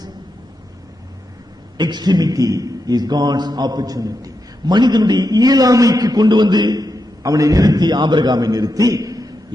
extremity is God's opportunity. மனிதனுடைய இயலாமைக்கு கொண்டு வந்து அவனை நிறுத்தி, ஆபிரகாமை நிறுத்தி,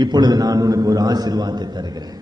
இப்பொழுது நான் உனக்கு ஒரு ஆசீர்வாதத்தை தருகிறேன்.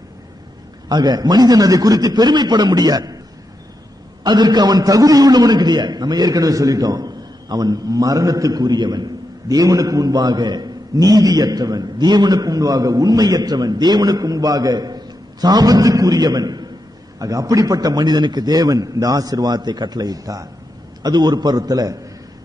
ஆக மனிதன் அதை குறித்து பெருமைப்பட முடியாது. அதற்கு அவன் தகுதியுள்ளவனு கிடையாது. நம்ம ஏற்கனவே சொல்லிட்டோம், அவன் மரணத்துக்குரியவன், தேவனுக்கு முன்பாக நீதியற்றவன், தேவனுக்கு முன்பாக உண்மையற்றவன், தேவனுக்கு முன்பாக சாபத்துக்குரியவன். ஆக அப்படிப்பட்ட மனிதனுக்கு தேவன் இந்த ஆசீர்வாதத்தை கட்டளையிட்டார். அது ஒரு பருவத்துல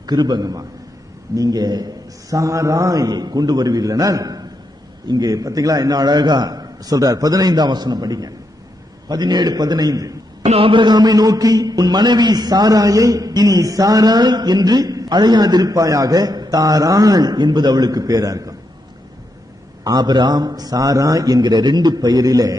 கிருபங்கமா. நீங்க சாராயை கொண்டு வருவீர்களானால், இங்கே பாத்தீங்களா என்ன அழகா சொல்றார். 15ஆம் வசனம் படிங்க. 17-15. ஆபிரகாமை நோக்கி, உன் மனைவி சாராயை இனி சாராய் என்று அழையாதிருப்பாயாக, சாராள் என்பது அவளுக்கு பேரா இருக்கும். ஆபிரகாம் சாராய் என்கிற 2 பெயரிலே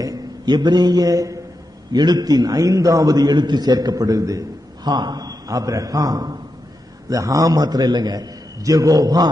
எபிரேய எழுத்தின் 5வது எழுத்து சேர்க்கப்படுகிறது. ஹா. ஆபிரகாம். ஹா மாத்திரம் இல்லைங்க, ஜெகோவா.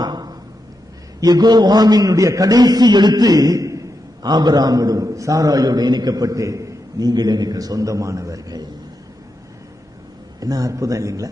யெகோவாவினுடைய கடைசி எழுத்து ஆபிரகாமோடும் சாராயோடு இணைக்கப்பட்டு, நீங்கள் எனக்கு சொந்தமானவர்கள். என்ன அற்புதம் இல்லைங்களா?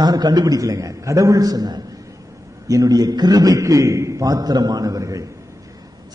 யாரும் கண்டுபிடிக்கலைங்க, கடவுள் சொன்னார், என்னுடைய கிருபைக்கு பாத்திரமானவர்கள்.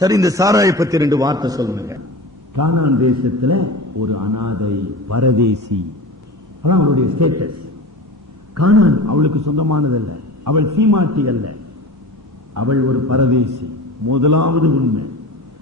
சரி, இந்த சாராயை பத்தி 2 வார்த்தை சொல்லுங்க. கானான் தேசத்துல ஒரு அனாதை பரதேசி, அதான் அவளுடைய ஸ்டேட்டஸ். கானான் அவளுக்கு சொந்தமானதல்ல, அவள் சீமாட்டி அல்ல, அவள் ஒரு பரதேசி. முதலாவது உண்மை.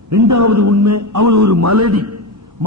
இரண்டாவது உண்மை, அவள் ஒரு மலடி.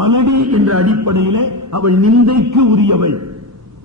மலடி என்ற அடிப்படையில அவள் நிந்தைக்கு உரியவள்.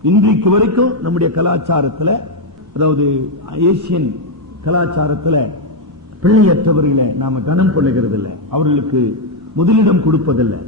இன்றைக்கு வரைக்கும் நம்முடைய கலாச்சாரத்தில், அதாவது ஏசியன் கலாச்சாரத்தில், பிள்ளையற்றவர்களை நாம கனம் பண்ணுகிறது இல்லை, அவர்களுக்கு முதலிடம் கொடுப்பதில்லை.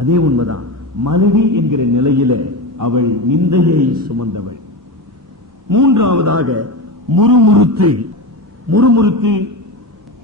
அதே உண்மைதான். மலடி என்கிற நிலையில அவள் நிந்தையை சுமந்தவள். மூன்றாவதாக முறுமுறுத்து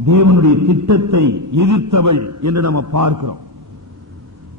தேவனுடைய திட்டத்தை எதிர்த்தவள் என்று நம்ம பார்க்கிறோம்.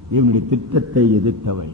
தேவனுடைய திட்டத்தை எதிர்த்தவள்.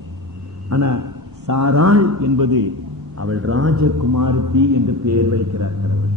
ஆனா சாராள் என்பது அவள் ராஜகுமாரத்தி என்று பெயர் வைக்கிறார் கடவுள்.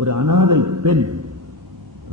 ஒரு அனாதை பெண்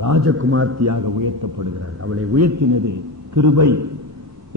ராஜகுமார்த்தியாக உயர்த்தப்படுகிறார். அவளை உயர்த்தினது கிருபை.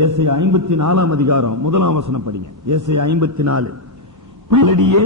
ஏசாயா 54ஆம் அதிகாரம் 1ஆம் வசனம் படிங்க. ஏசாயா 54. பிள்ளடியே,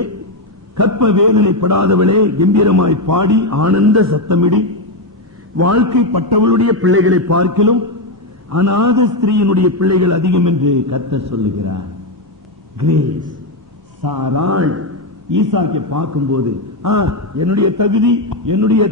கற்ப வேதனைப்படாதவளே, கம்பீரமாய் பாடி ஆனந்த சத்தமிடி, வாழ்க்கைப்பட்டவளுடைய பிள்ளைகளை பார்க்கிலும் அநாத ஸ்திரீயினுடைய பிள்ளைகள் அதிகம் என்று கர்த்தர் சொல்லுகிறார். கிரேஸ். சாராள் ஈசாக்கை பார்க்கும்போது, என்னுடைய தகுதி, என்னுடைய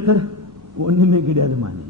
ஒண்ணுமே கிடையாது மாணி.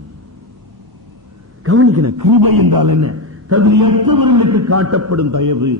கவனிக்கணும், கிருபை என்றால் என்ன? தகுதியற்றவர்களுக்கு காட்டப்படும் தயவு.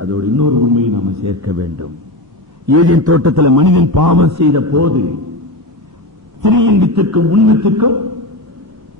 அதோடு இன்னொரு உண்மையை நாம சேர்க்க வேண்டும். ஏதேன் தோட்டத்தில் மனிதன் பாவம் செய்த போது ஸ்திரீயின் வித்துக்கும் உன் வித்துக்கும்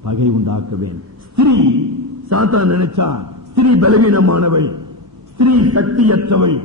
பகை உண்டாக்குவேன். ஸ்திரீ சாத்தான் நினைச்சா ஸ்திரீ பலவீனமானவள், ஸ்திரீ சக்தியற்றவள்,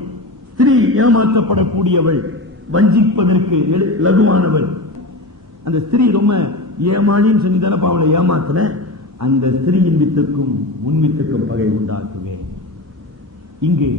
ஸ்திரீ ஏமாற்றப்படக்கூடியவள், வஞ்சிப்பதற்கு லகுவானவள். அந்த ஸ்திரீ ரொம்ப ஏமாளின்னு சொல்லி தானே அவளை ஏமாத்தின. அந்த ஸ்திரீயின் வித்துக்கும் உன் வித்துக்கும் பகை உண்டாக்குவேன். இங்கே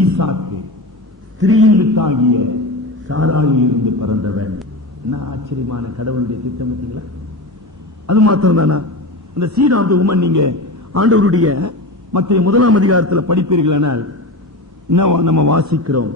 ஈசாக்கு ஸ்திரீயின் வித்தாகிய சாராளில் இருந்து பிறந்தவன். என்ன ஆச்சரியமான கடவுளுடைய திட்டமிட்டீங்களா? அது மாத்திரம் தானா? அந்த சீட் ஆஃப் தி உமன் நீங்க ஆண்டவருடைய மத்திய 1ஆம் அதிகாரத்தில் படிப்பீர்களானால் நம்ம வாசிக்கிறோம்,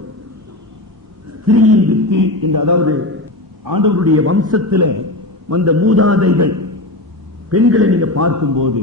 ஸ்திரீயின் வித்து என்று. அதாவது ஆண்டவருடைய வம்சத்தில் வந்த மூதாதைகள் பெண்களை நீங்க பார்க்கும்போது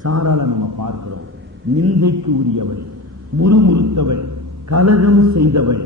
சாராள நம்ம பார்க்கிறோம். நிந்தைக்கு உரியவள், முறுமுறுத்தவள், கலகம் செய்தவள்,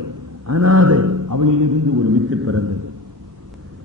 அனாதை. அவளிலிருந்து ஒரு வித்து பிறந்தது.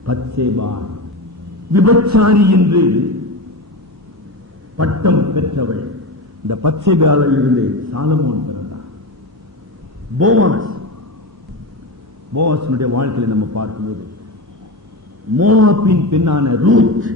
பத்சேபா விபச்சாரி என்று பட்டம் பெற்றவள். இந்த பத்சேபாவிலிருந்து சாலமோன் பிறந்தார். போவாஸினுடைய வாழ்க்கையை நம்ம பார்க்கும்போது மோவாப்பின் பெண்ணான ரூத்,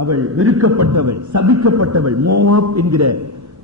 அவள் வெறுக்கப்பட்டவள், சபிக்கப்பட்டவள். மோவாப் என்கிற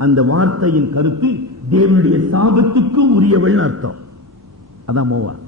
அந்த வார்த்தையின் கருத்து தேவனுடைய சாபத்துக்கு உரியவள் அர்த்தம். அதான் மோவாப்.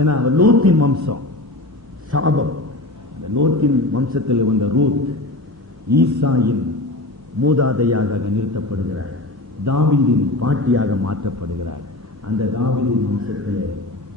ஏன்னா அவள் லோத்தின் வம்சம், சாபம். லோத்தின் வம்சத்தில் வந்த ரூத் ஈசாயின் மூதாதையாக நிறுத்தப்படுகிறார். தாவீதின் பாட்டியாக மாற்றப்படுகிறார். அந்த தாவீதின் வம்சத்தில்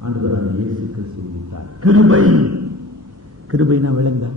ஆண்டவராக இயேசு கிறிஸ்து உதித்தார். கிருபை, கிருபைனா விளங்குதா?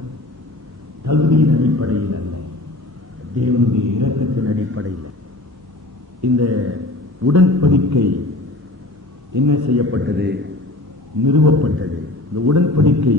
தகுதியின் அடிப்படையில் அல்ல, தேவனுடைய இரக்கத்தின் அடிப்படையில். இந்த உடன்படிக்கை என்ன செய்யப்பட்டது? நிறுவப்பட்டது. இந்த உடன்படிக்கை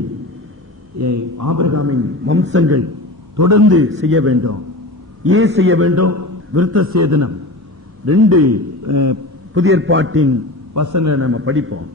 ஆபிரகாமின் வம்சங்கள் தொடர்ந்து செய்ய வேண்டும். ஏன் செய்ய வேண்டும்? விருத்த சேதனம். 2 புதிய ஏற்பாட்டின் வசனங்களை நம்ம படிப்போம்.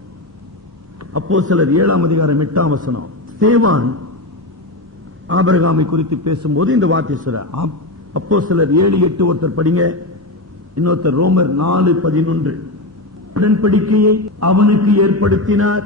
அப்போஸ்தலர் 7ஆம் அதிகாரம் 8ஆம் வசனம். ஸ்தேவான் ஆபிரகாமை குறித்து பேசும்போது இந்த வார்த்தை சொல்ற. அப்போஸ்தலர் 7:8 ஒருத்தர் படிங்க, இன்னொருத்தர் ரோமர் 4:11. உடன்படிக்கையை அவனுக்கு ஏற்படுத்தினார்.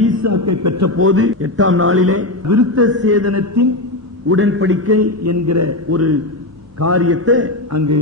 ஈசாக்கை பெற்ற போது 8ஆம் நாளிலே விருத்த சேதனத்தின் உடன்படிக்கை என்கிற ஒரு காரியத்தை அங்கு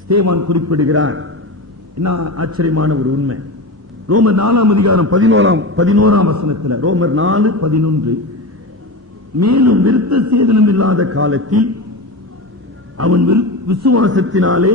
ஸ்தேவான் குறிப்பிடுகிறார். என்ன ஆச்சரியமான ஒரு உண்மை. ரோமர் 4ஆம் அதிகாரம் 11ஆம் வசனத்தில், ரோமர் 4:11, மேலும் விருத்த சேதனம் இல்லாத காலத்தில் அவன் விசுவாசத்தினாலே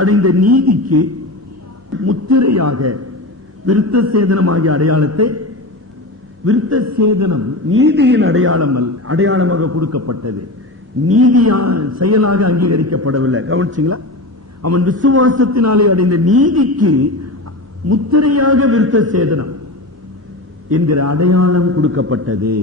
அடைந்த நீதிக்கு முத்திரையாக விருத்த சேதனமாகிய அடையாளத்தை, விருத்த சேதனம் நீதியின் அடையாளமாக கொடுக்கப்பட்டது, நீதியா செயலாக அங்கீகரிக்கப்படவில்லை. கவனிச்சீங்களா? அவன் விசுவாசத்தினாலே அடைந்த நீதிக்கு முத்திரையாக விருத்த சேதனம் என்கிற அடையாளம் கொடுக்கப்பட்டது.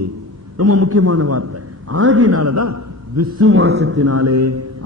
ரொம்ப முக்கியமான வார்த்தை. ஆகையினாலதான் விசுவாசத்தினாலே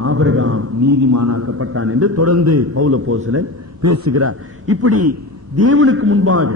ஆபிரகாம் நீதிமானாக்கப்பட்டான் என்று தொடர்ந்து பவுல் அப்போஸ்தலன் பேசுகிறார். இப்படி தேவனுக்கு முன்பாக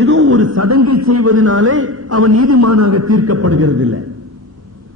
ஏதோ ஒரு சடங்கை செய்வதனாலே அவன் நீதிமானாக தீர்க்கப்படுகிறது இல்லை.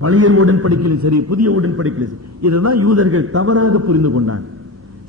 பழைய உடன்படிக்கையிலும் சரி, புதிய உடன்படிக்கையிலும் சரி, இதுதான் யூதர்கள் தவறாக புரிந்து கொண்டாங்க.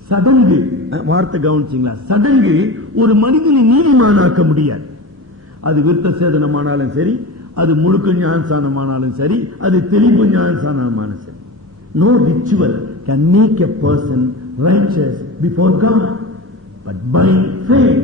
சடங்கு வார்த்தை கவனிச்சீங்களா? சடங்கு ஒரு மனிதனை நீதிமானாக்க முடியாது. அது விருத்த சேதனமானாலும் சரி, அது முழுக்க ஞானசானமானாலும் சரி, அது தெளிவு ஞானசானமானாலும் சரி. No ritual can make a person righteous before God, but by faith,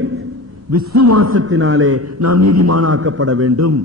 விசுவாசத்தினாலே நாம் நீதிமானாக்கப்பட வேண்டும்.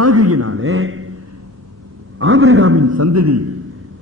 ஆகையினாலே ஆபிரகாமின் சந்ததி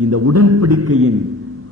இந்த உடன்படிக்கையின்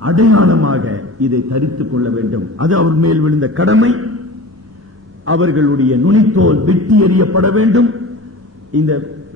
அடையாளமாக இதை தரித்துக் கொள்ள வேண்டும். அது அவர் மேல் விழுந்த கடமை. அவர்களுடைய நுனித்தோல் வெட்டி எறியப்பட வேண்டும். இந்த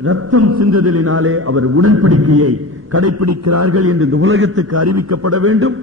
ரத்தம் சிந்துதலினாலே அவர் உடன்படிக்கையை கடைபிடிக்கிறார்கள் என்று இந்த உலகத்துக்கு அறிவிக்கப்பட வேண்டும்.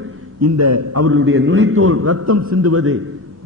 இந்த அவர்களுடைய நுனித்தோல் ரத்தம் சிந்துவது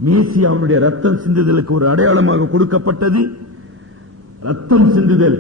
மேசியாவுடைய ரத்தம் சிந்துதலுக்கு ஒரு அடையாளமாக கொடுக்கப்பட்டது. ரத்தம் சிந்துதல்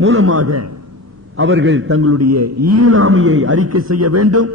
மூலமாக அவர்கள் தங்களுடைய இயலாமையை அறிக்கை செய்ய வேண்டும்.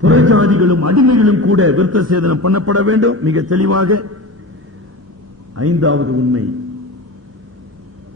புறஜாதிகளும் அடிமைகளும் கூட விருத்த சேதனம் பண்ணப்பட வேண்டும். மிக தெளிவாக 5வது உண்மை,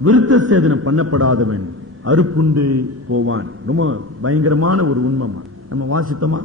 விருத்த சேதனம் பண்ணப்படாதவன் அறுப்புண்டு போவான். ரொம்ப பயங்கரமான ஒரு உண்மைமா. நம்ம வாசித்தோமா?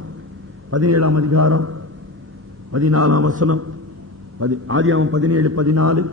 17ஆம் அதிகாரம் 14ஆம் வசனம். ஆதியாகமம் 17:14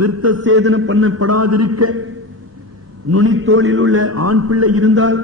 விருத்த சேதனம் பண்ணப்படாதிருக்க நுனித்தோளில் உள்ள ஆண் பிள்ளை இருந்தால்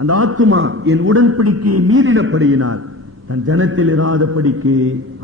அந்த ஆத்துமா என் உடன்படிக்கையை மீறினபடியினால் தன் ஜனத்தில் இராதபடிக்கு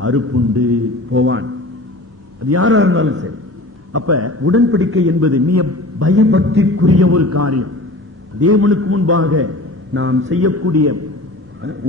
அறுப்புண்டு போவான். அது யாரா இருந்தாலும் சரி. அப்ப உடன்படிக்கை என்பது மிக பயபக்திக்குரிய ஒரு காரியம். தேவனுக்கு முன்பாக நாம் செய்யக்கூடிய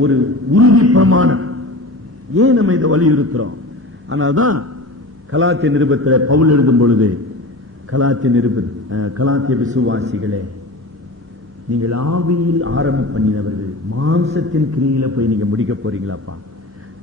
ஒரு உறுதி பிரமாணம். ஏன் நம்ம இதை வலியுறுத்துறோம்? ஆனால்தான் கலாத்திய நிருபத்தில் பவுல் எழுதும் பொழுது, கலாத்திய விசுவாசிகளே, நீங்கள் ஆவியில் ஆரம்பம் பண்ணினவர்கள் மாம்சத்தின் கிரியில போய் நீங்க முடிக்க போறீங்களாப்பா?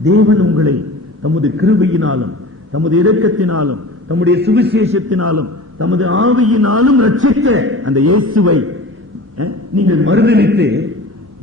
தேவன் உங்களை தமது கிருபையினாலும் தமது இரக்கத்தினாலும் தம்முடைய சுவிசேஷத்தினாலும் தமது ஆவியினாலும் ரட்சித்த அந்த இயேசுவை நீங்கள் மறுதலித்து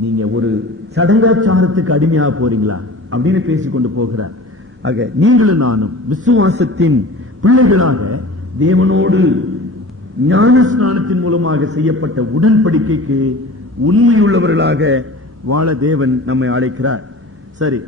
நீங்க ஒரு சடங்காச்சாரத்துக்கு அடிமையாக போறீங்களா அப்படின்னு பேசிக்கொண்டு போகிறார். ஆக நீங்களும் நானும் விசுவாசத்தின் பிள்ளைகளாக தேவனோடு ஞான ஸ்நானத்தின் மூலமாக செய்யப்பட்ட உடன்படிக்கைக்கு உண்மையுள்ளவர்களாக வாழ தேவன் நம்மை அழைக்கிறார். சரி,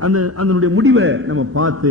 அதனுடைய முடிவை நம்ம பார்த்து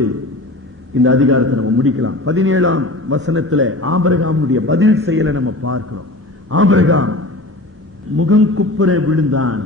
இந்த அதிகாரத்தை நம்ம முடிக்கலாம். 17ஆம் வசனத்துல ஆபிரகாமுடைய பதில் செயலை நம்ம பார்க்கிறோம். ஆபிரகாம் முகம் குப்புற விழுந்தான்.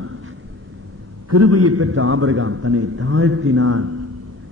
கிருபையை பெற்ற ஆபிரகாம் தன்னை தாழ்த்தினான்.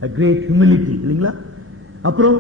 a great humility, இல்லைங்களா? அப்புறம்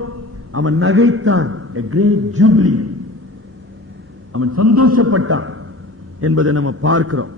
அவன் நகைத்தான், a great jubilee. அவன் சந்தோஷப்பட்டான் என்பதை நம்ம பார்க்கிறோம்.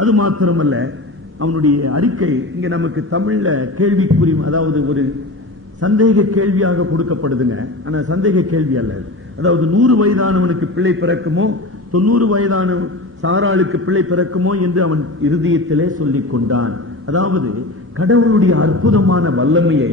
அது மாத்திரமல்ல, அவனுடைய அறிக்கை இங்க நமக்கு தமிழ்ல கேள்விக்குறி, அதாவது ஒரு சந்தேக கேள்வியாக கொடுக்கப்படுதுங்க. ஆனா சந்தேக கேள்வி அல்ல. அதாவது 100 வயதானவனுக்கு பிள்ளை பிறக்குமோ 90 வயதான சாராளுக்கு பிள்ளை பிறக்குமோ என்று அவன் இருதயத்திலே சொல்லிக் கொண்டான். அதாவது கடவுளுடைய அற்புதமான வல்லமையை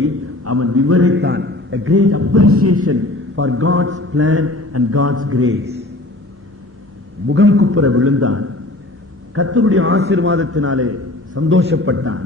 அவன் விவரித்தான். a great appreciation for God's plan and God's grace. முகம் குப்புற விழுந்தான். கர்த்தருடைய ஆசீர்வாதத்தினாலே சந்தோஷப்பட்டான்.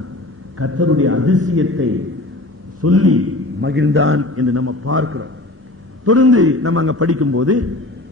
கர்த்தருடைய அதிசயத்தை சொல்லி மகிழ்ந்தான் என்று நம்ம பார்க்கிறோம். தொடர்ந்து நம்ம அங்க படிக்கும் போது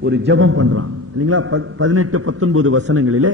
ஒரு ஜெபம் பண்றான், இல்லைங்களா? 18-19 வசனங்களிலே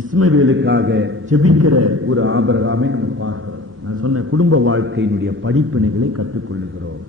இஸ்மவேலுக்காக ஜெபிக்கிற ஒரு ஆபிரகாமை நம்ம பார்க்கிறோம். நான் சொன்ன குடும்ப வாழ்க்கையினுடைய படிப்பினைகளை கற்றுக்கொள்ளுகிறோம்.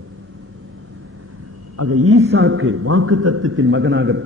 ஆக ஈசாக்கு வாக்குத்தத்தத்தின் மகனாக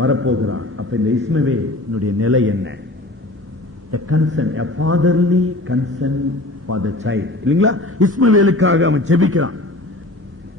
வரப்போகிறான். அப்ப இந்த இஸ்மவேலுடைய நிலை என்ன? The concern, a fatherly concern for the child, இல்லைங்களா? இஸ்மவேலுக்காக அவன் ஜெபிக்கிறான்.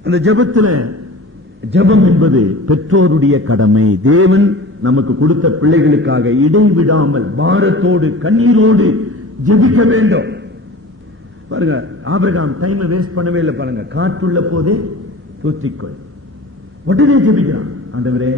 அந்த ஜெபம் என்பது பெற்றோருடைய கடமை. தேவன் நமக்கு கொடுத்த பிள்ளைகளுக்காக இடைவிடாமல் பாரத்தோடு கண்ணீரோடு ஜெபிக்க வேண்டும். பாருங்க, ஆபிரகாம் டைமை வேஸ்ட் பண்ணவே இல்லை. பாருங்க, காற்றுள்ள போதே தூத்திக்கொள். உடனே ஜெபிக்கிறான், ஆண்டவரே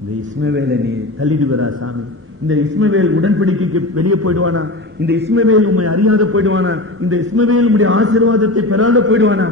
இந்த இஸ்மவேலை நீ தள்ளிடுவரா சாமி? இந்த இஸ்மவேல் உடன்படிக்கைக்கு வெளியே போயிடுவானா? இந்த இஸ்மவேல் உண்மை அறியாத போயிடுவானா? இந்த இஸ்மவேல் உங்களுடைய ஆசீர்வாதத்தை பெறாத போயிடுவானா?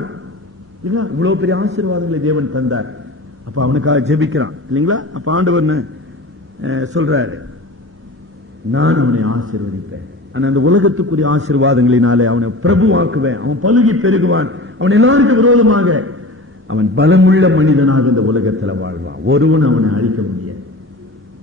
இல்லைங்களா? இவ்வளவு பெரிய ஆசீர்வாதங்களை தேவன் தந்தார். அப்ப அவனுக்காக ஜெபிக்கிறான், இல்லைங்களா? அப்ப ஆண்டவர் சொல்றாரு, நான் அவனை ஆசீர்வதிப்பேன். ஆனா அந்த உலகத்துக்குரிய ஆசீர்வாதங்களினாலே அவனை பிரபுவாக்குவேன். அவன் பலுகி பெருகுவான். அவன் எல்லாருக்கும் விரோதமாக அவன் பலமுள்ள மனிதனாக இந்த உலகத்தில் வாழ்வான். ஒருவன் அவனை அழிக்க முடியாது.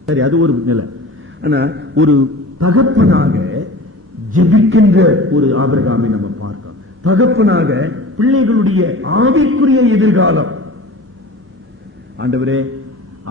சரி, அது ஒரு நிலை. ஆனா ஒரு தகப்பனாக ஜெபிக்கின்ற ஒரு ஆபிரகாமை நம்ம பார்க்கிறோம். தகப்பனாக பிள்ளைகளுடைய ஆவிக்குரிய எதிர்காலம், ஆண்டவரே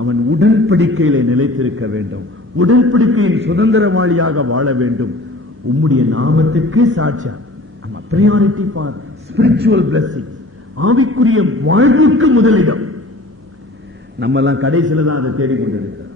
அவன் உடன்படிக்கையில நிலைத்திருக்க வேண்டும், உடன்படிக்கையின் சுதந்திரவாளியாக வாழ வேண்டும், உம்முடைய நாமத்துக்கு சாட்சியா. பிரையாரிட்டி ஃபார் ஸ்பிரிச்சுவல் பிளெஸிங்ஸ், ஆவிக்குரிய வாழ்வுக்கு முதலிடம். நம்ம எல்லாம் கடைசியில தான் அதை தேடிக்கொண்டிருக்கிறோம்.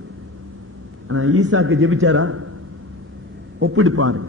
ஆனா ஈசாக்கு ஜெபிச்சாரா? ஒப்பிடு பாருங்க.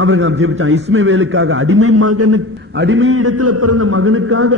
ஆபிரகாம் ஜெபிச்சான். இஸ்மவேலுக்காக அடிமை இடத்துல பிறந்த மகனுக்காக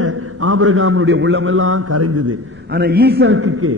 ஆபிரகாமுடைய உள்ளமெல்லாம் கரைந்தது. ஆனா ஈசாக்கு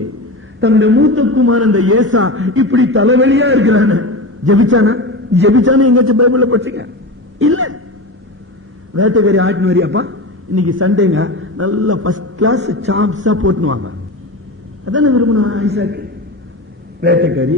தன்னுடைய மூத்த குமாரன் இந்த ஏசா இப்படி தலைவலியா இருக்கிறான ஜெபிச்சானு எங்காச்சும் பைபிள்ல படிச்சீங்க? இல்ல. வேட்டைக்காரி ஆட்டினு வரியாப்பா, இன்னைக்கு சண்டேங்க நல்ல ஃபர்ஸ்ட் கிளாஸ் சாப்ஸா போட்டுனுவாங்க. அதான விரும்பினா ஈசாக்கு? வேட்டைக்கறி,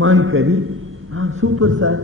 மான் கறி, சூப்பர் சார்,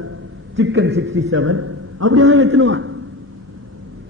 சிக்கன் 67 அப்படியே எத்தனுவான்.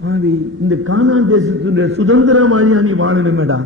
பாவி, இந்த கானான் தேசத்துடைய சுதந்திரவாளியா நீ வாழணுமேடா.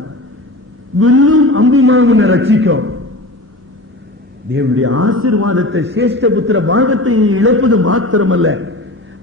வில்லும் அம்பிமாவும் ரட்சிக்கும். தேவனுடைய ஆசீர்வாதத்தை, சேஷ்ட புத்திர பாகத்தை இழப்பது மாத்திரமல்ல,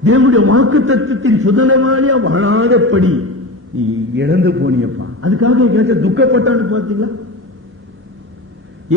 தேவனுடைய வாக்குத்தத்தத்தின் சுதந்திரவாளியா வாழாதபடி நீ இழந்து போனியப்பா. அதுக்காக எங்கேயாச்சும் துக்கப்பட்டான்னு பார்த்தீங்களா?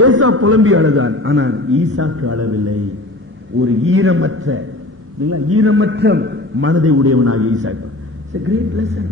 ஏசா புலம்பி அழுதான், ஆனால் ஈசாக்கு அழவில்லை. ஒரு ஈரமற்ற மனதை உடையவனாக ஈசாக்கு. It's a great lesson.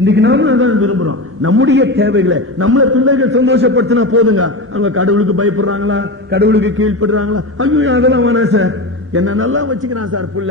இன்னைக்கு நாம அதான் விரும்புறோம். நம்முடைய தேவைகளை நம்மள பிள்ளைகள் சந்தோஷப்படுத்தினா போதுங்க. அவங்க கடவுளுக்கு பயப்படுறாங்களா, கடவுளுக்கு கீழ்படுறாங்களா? ஐயோ அதெல்லாம் வேணாம் சார், என்ன நல்லா வச்சுக்கிறான் சார் புள்ள,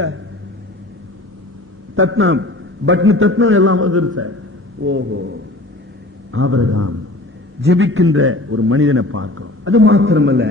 தட்னா பட்டன் தட்னா எல்லாம் வந்துரு சார். ஓஹோ, ஆபிரகாம் ஜெபிக்கின்ற ஒரு மனிதனை பார்க்கிறோம். அது மாத்திரமல்ல,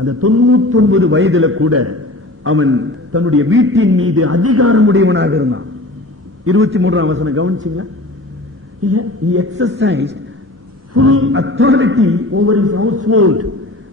அந்த 99 வயதுல கூட அவன் தன்னுடைய வீட்டின் மீது அதிகாரம் உடையவனாக இருந்தான். 23ஆம் வசனம் கவனிச்சீங்களா? He exercised full authority over his household.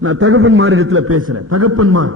நான் தகப்பன்மாரிடத்துல பேசுறேன். தகப்பன்மார்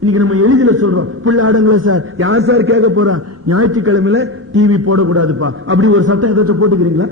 இன்னைக்கு நம்ம எளிதில சொல்றோம், பிள்ளை ஆடுங்களா சார், யார் சார் கேட்க போறா, ஞாயிற்றுக்கிழமையில டிவி போடக்கூடாதுப்பா, அப்படி ஒரு சட்டம் ஏதாச்சும் போட்டுக்கிறீங்களா?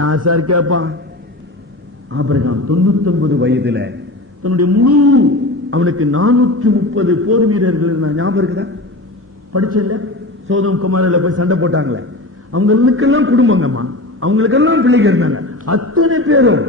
யார் சார் கேட்பா? ஆபிரகாம் 99 வயதுல தன்னுடைய முழு, அவனுக்கு 430 போர் வீரர்கள் ஞாபகம் இருக்குதா? படிச்சல சோதம் குமாரில போய் சண்டை போட்டாங்களே, அவங்களுக்கெல்லாம் குடும்பங்கம்மா, அவங்களுக்கெல்லாம் பிள்ளைங்க இருந்தாங்க. அத்தனை பேரும்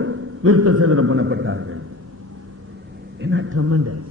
விருத்த சேதனம் பண்ணப்பட்டார்கள். என்ன ட்ரெமெண்டஸ்!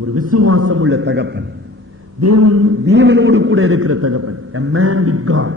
ஒரு விசுவாசம் உள்ள தகப்பன், தேவனோடு கூட இருக்கிற தகப்பன். A man with God,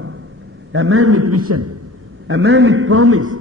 a man with vision, a man with promise,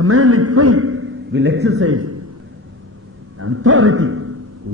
a man with faith will exercise authority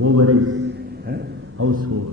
over his household.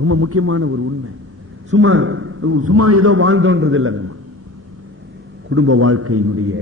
ரொம்ப முக்கியமான ஒரு உண்மை. சும்மா ஏதோ வாழ்ந்தோன்றது இல்லைங்கம்மா. குடும்ப வாழ்க்கையினுடைய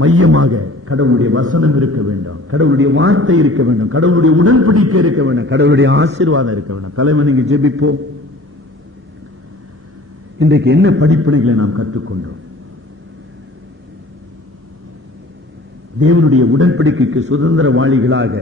மையமாக கடவுளுடைய வசனம் இருக்க வேண்டும், கடவுளுடைய வார்த்தை இருக்க வேண்டும், கடவுளுடைய உடன்படிக்கை இருக்க வேண்டும், கடவுளுடைய ஆசீர்வாதம் இருக்க வேண்டும். தலைவன் இங்கு ஜெபிப்போம். இன்றைக்கு என்ன படிப்பினைகளை நாம் கற்றுக்கொண்டோம்? தேவனுடைய உடன்படிக்கைக்கு சுதந்திரவாளிகளாக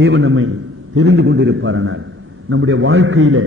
தேவன் நம்மை தெரிந்து கொண்டிருப்பாரானால், நம்முடைய வாழ்க்கையில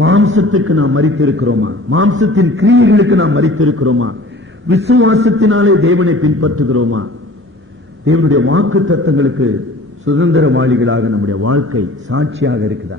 மாம்சத்துக்கு நாம் மரித்திருக்கிறோமா? மாம்சத்தின் கிரியைகளுக்கு நாம் மரித்திருக்கிறோமா? விசுவாசத்தினாலே தேவனை பின்பற்றுகிறோமா? தேவனுடைய வாக்கு தத்தங்களுக்கு சுதந்திரவாளிகளாக நம்முடைய வாழ்க்கை சாட்சியாக இருக்குதா?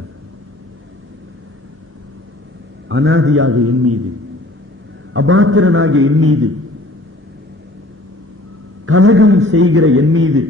அநாதியாக என் மீது, அபாத்திரனாகிய என் மீது, கலகம் செய்கிற என் மீது,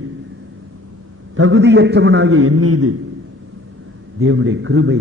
தகுதியற்றவனாகிய என் மீது தேவனுடைய கிருபை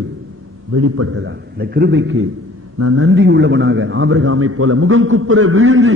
வெளிப்பட்டதா? இந்த கிருபைக்கு நான் நன்றியுள்ளவனாக ஆபிரகாமை போல முகம் குப்புற விழுந்து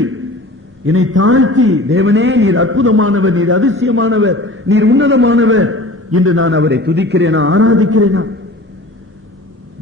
என்னை தாழ்த்தி, தேவனே நீர் அற்புதமானவர், நீர் அதிசயமானவர், நீர் உன்னதமானவர் என்று நான் அவரை துதிக்கிறேனா, ஆராதிக்கிறேனா?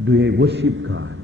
Do I worship God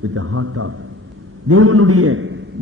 with the heart of தேவனுடைய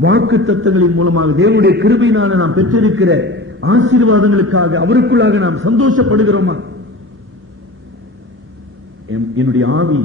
வாக்கு தத்தங்களின் மூலமாக, தேவனுடைய கிருபையினால நாம் பெற்றிருக்கிற ஆசீர்வாதங்களுக்காக அவருக்குள்ளாக நாம் சந்தோஷப்படுகிறோமா? என்னுடைய ஆவி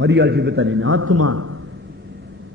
மரியாள் ஜெபித்தார், என் ஆத்துமா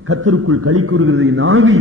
கர்த்தருக்குள் களி கூறுகிறது, என் ஆவி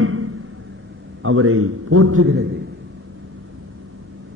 அவரை போற்றுகிறது.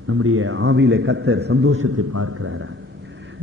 நம்முடைய ஆவியில கர்த்தர் சந்தோஷத்தை பார்க்கிறாரா?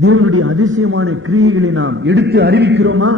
தேவனுடைய அதிசயமான கிரியைகளை நாம் எடுத்து அறிவிக்கிறோமா?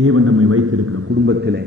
தேவன் நம்மை வைத்திருக்கிற குடும்பத்திலே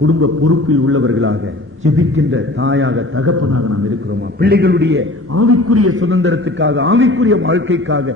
குடும்ப பொறுப்பில் உள்ளவர்களாக, ஜெபிக்கின்ற தாயாக, தகப்பனாக நாம் இருக்கிறோமா? பிள்ளைகளுடைய ஆவிக்குரிய சுதந்திரத்துக்காக, ஆவிக்குரிய வாழ்க்கைக்காக,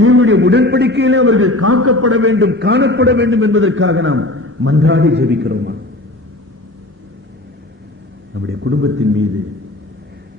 தேவனுடைய உடன்படிக்கையிலே அவர்கள் காக்கப்பட வேண்டும், காணப்பட வேண்டும் என்பதற்காக நாம் மன்றாடி ஜெபிக்கிறோமா? நம்முடைய குடும்பத்தின் மீது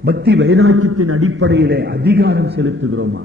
பக்தி வைராக்கியத்தின் அடிப்படையிலே அதிகாரம் செலுத்துகிறோமா?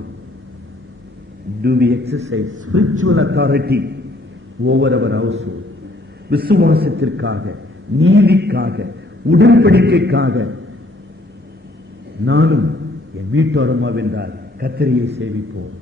Do we exercise spiritual authority over our household? விசுவாசத்திற்காக, நீதிக்காக, உடன்படிக்கைக்காக நானும் என் வீட்டோரமா வென்றால் கர்த்தரையை சேவிப்போம்.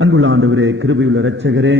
அன்புள்ள ஆண்டவரே, கிருபையுள்ள இரட்சகரே,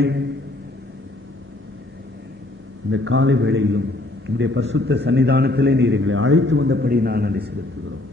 இந்த காலை வேளையிலும் உம்முடைய பரிசுத்த சன்னிதானத்திலே நீர் எங்களை அழைத்து வந்தபடி நான் நன்றி செலுத்துகிறோம்.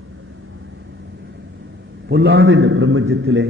பொல்லாத இந்த பிரபஞ்சத்திலே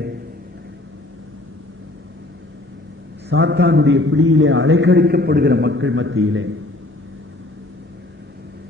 சாத்தானுடைய பிடியிலே அலைக்கழிக்கப்படுகிற மக்கள் மத்தியிலே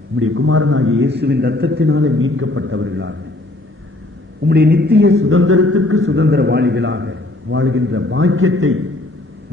உம்முடைய குமாரனாகிய இயேசுவின் ரத்தத்தினாலே மீட்கப்பட்டவர்களாக, உம்முடைய நித்திய சுதந்திரத்திற்கு சுதந்திரவாளிகளாக வாழ்கின்ற பாக்கியத்தை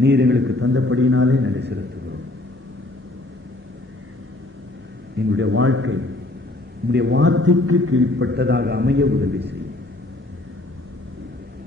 நீர் எங்களுக்கு தந்தபடியினாலே நன்றி செலுத்துகிறோம். எங்களுடைய வாழ்க்கை உம்முடைய வார்த்தைக்கு கீழ்ப்பட்டதாக அமைய உதவி செய்யும்.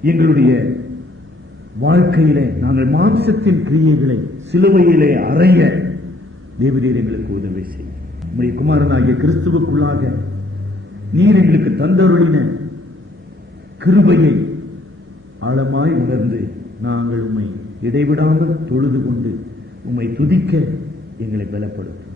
எங்களுடைய வாழ்க்கையிலே நாங்கள் மாம்சத்தின் கிரியைகளை சிலுவையிலே அறைய தேவரீர் எங்களுக்கு உதவி செய்யும். உம்முடைய குமாரனாகிய கிறிஸ்துவுக்குள்ளாக நீர் எங்களுக்கு தந்தருளின கிருபையை ஆழமாய் உணர்ந்து நாங்கள் உம்மை இடைவிடாமல் தொழுது கொண்டு உம்மை துதிக்க எங்களை பலப்படுத்தும்.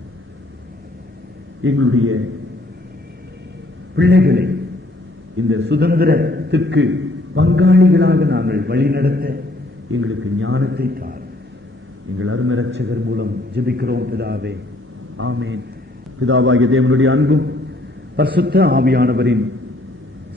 எங்களுடைய பிள்ளைகளை இந்த சுதந்திரத்திற்கு பங்காளிகளாக நாங்கள் வழிநடத்த எங்களுக்கு ஞானத்தை தார். எங்கள் அருமை இரட்சகர் மூலம் ஜெபிக்கிறோம் பிதாவே, ஆமேன். பிதாவாகிய தேவனுடைய அன்பும் பரிசுத்த ஆவியானவரின்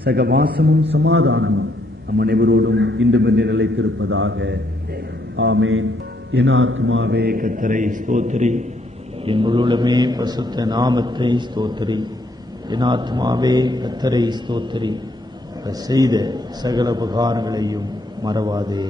சகவாசமும் சமாதானமும் நம் அனைவரோடும் இன்றும் நிலைத்திருப்பதாக, ஆமேன். என் ஆத்துமாவே கர்த்தரை ஸ்தோத்திரி, என் முழுமே பரிசுத்த நாமத்தை ஸ்தோத்திரி. என் ஆத்துமாவே கர்த்தரை ஸ்தோத்திரி, செய்த சகல உபகாரங்களையும் மறவாதே.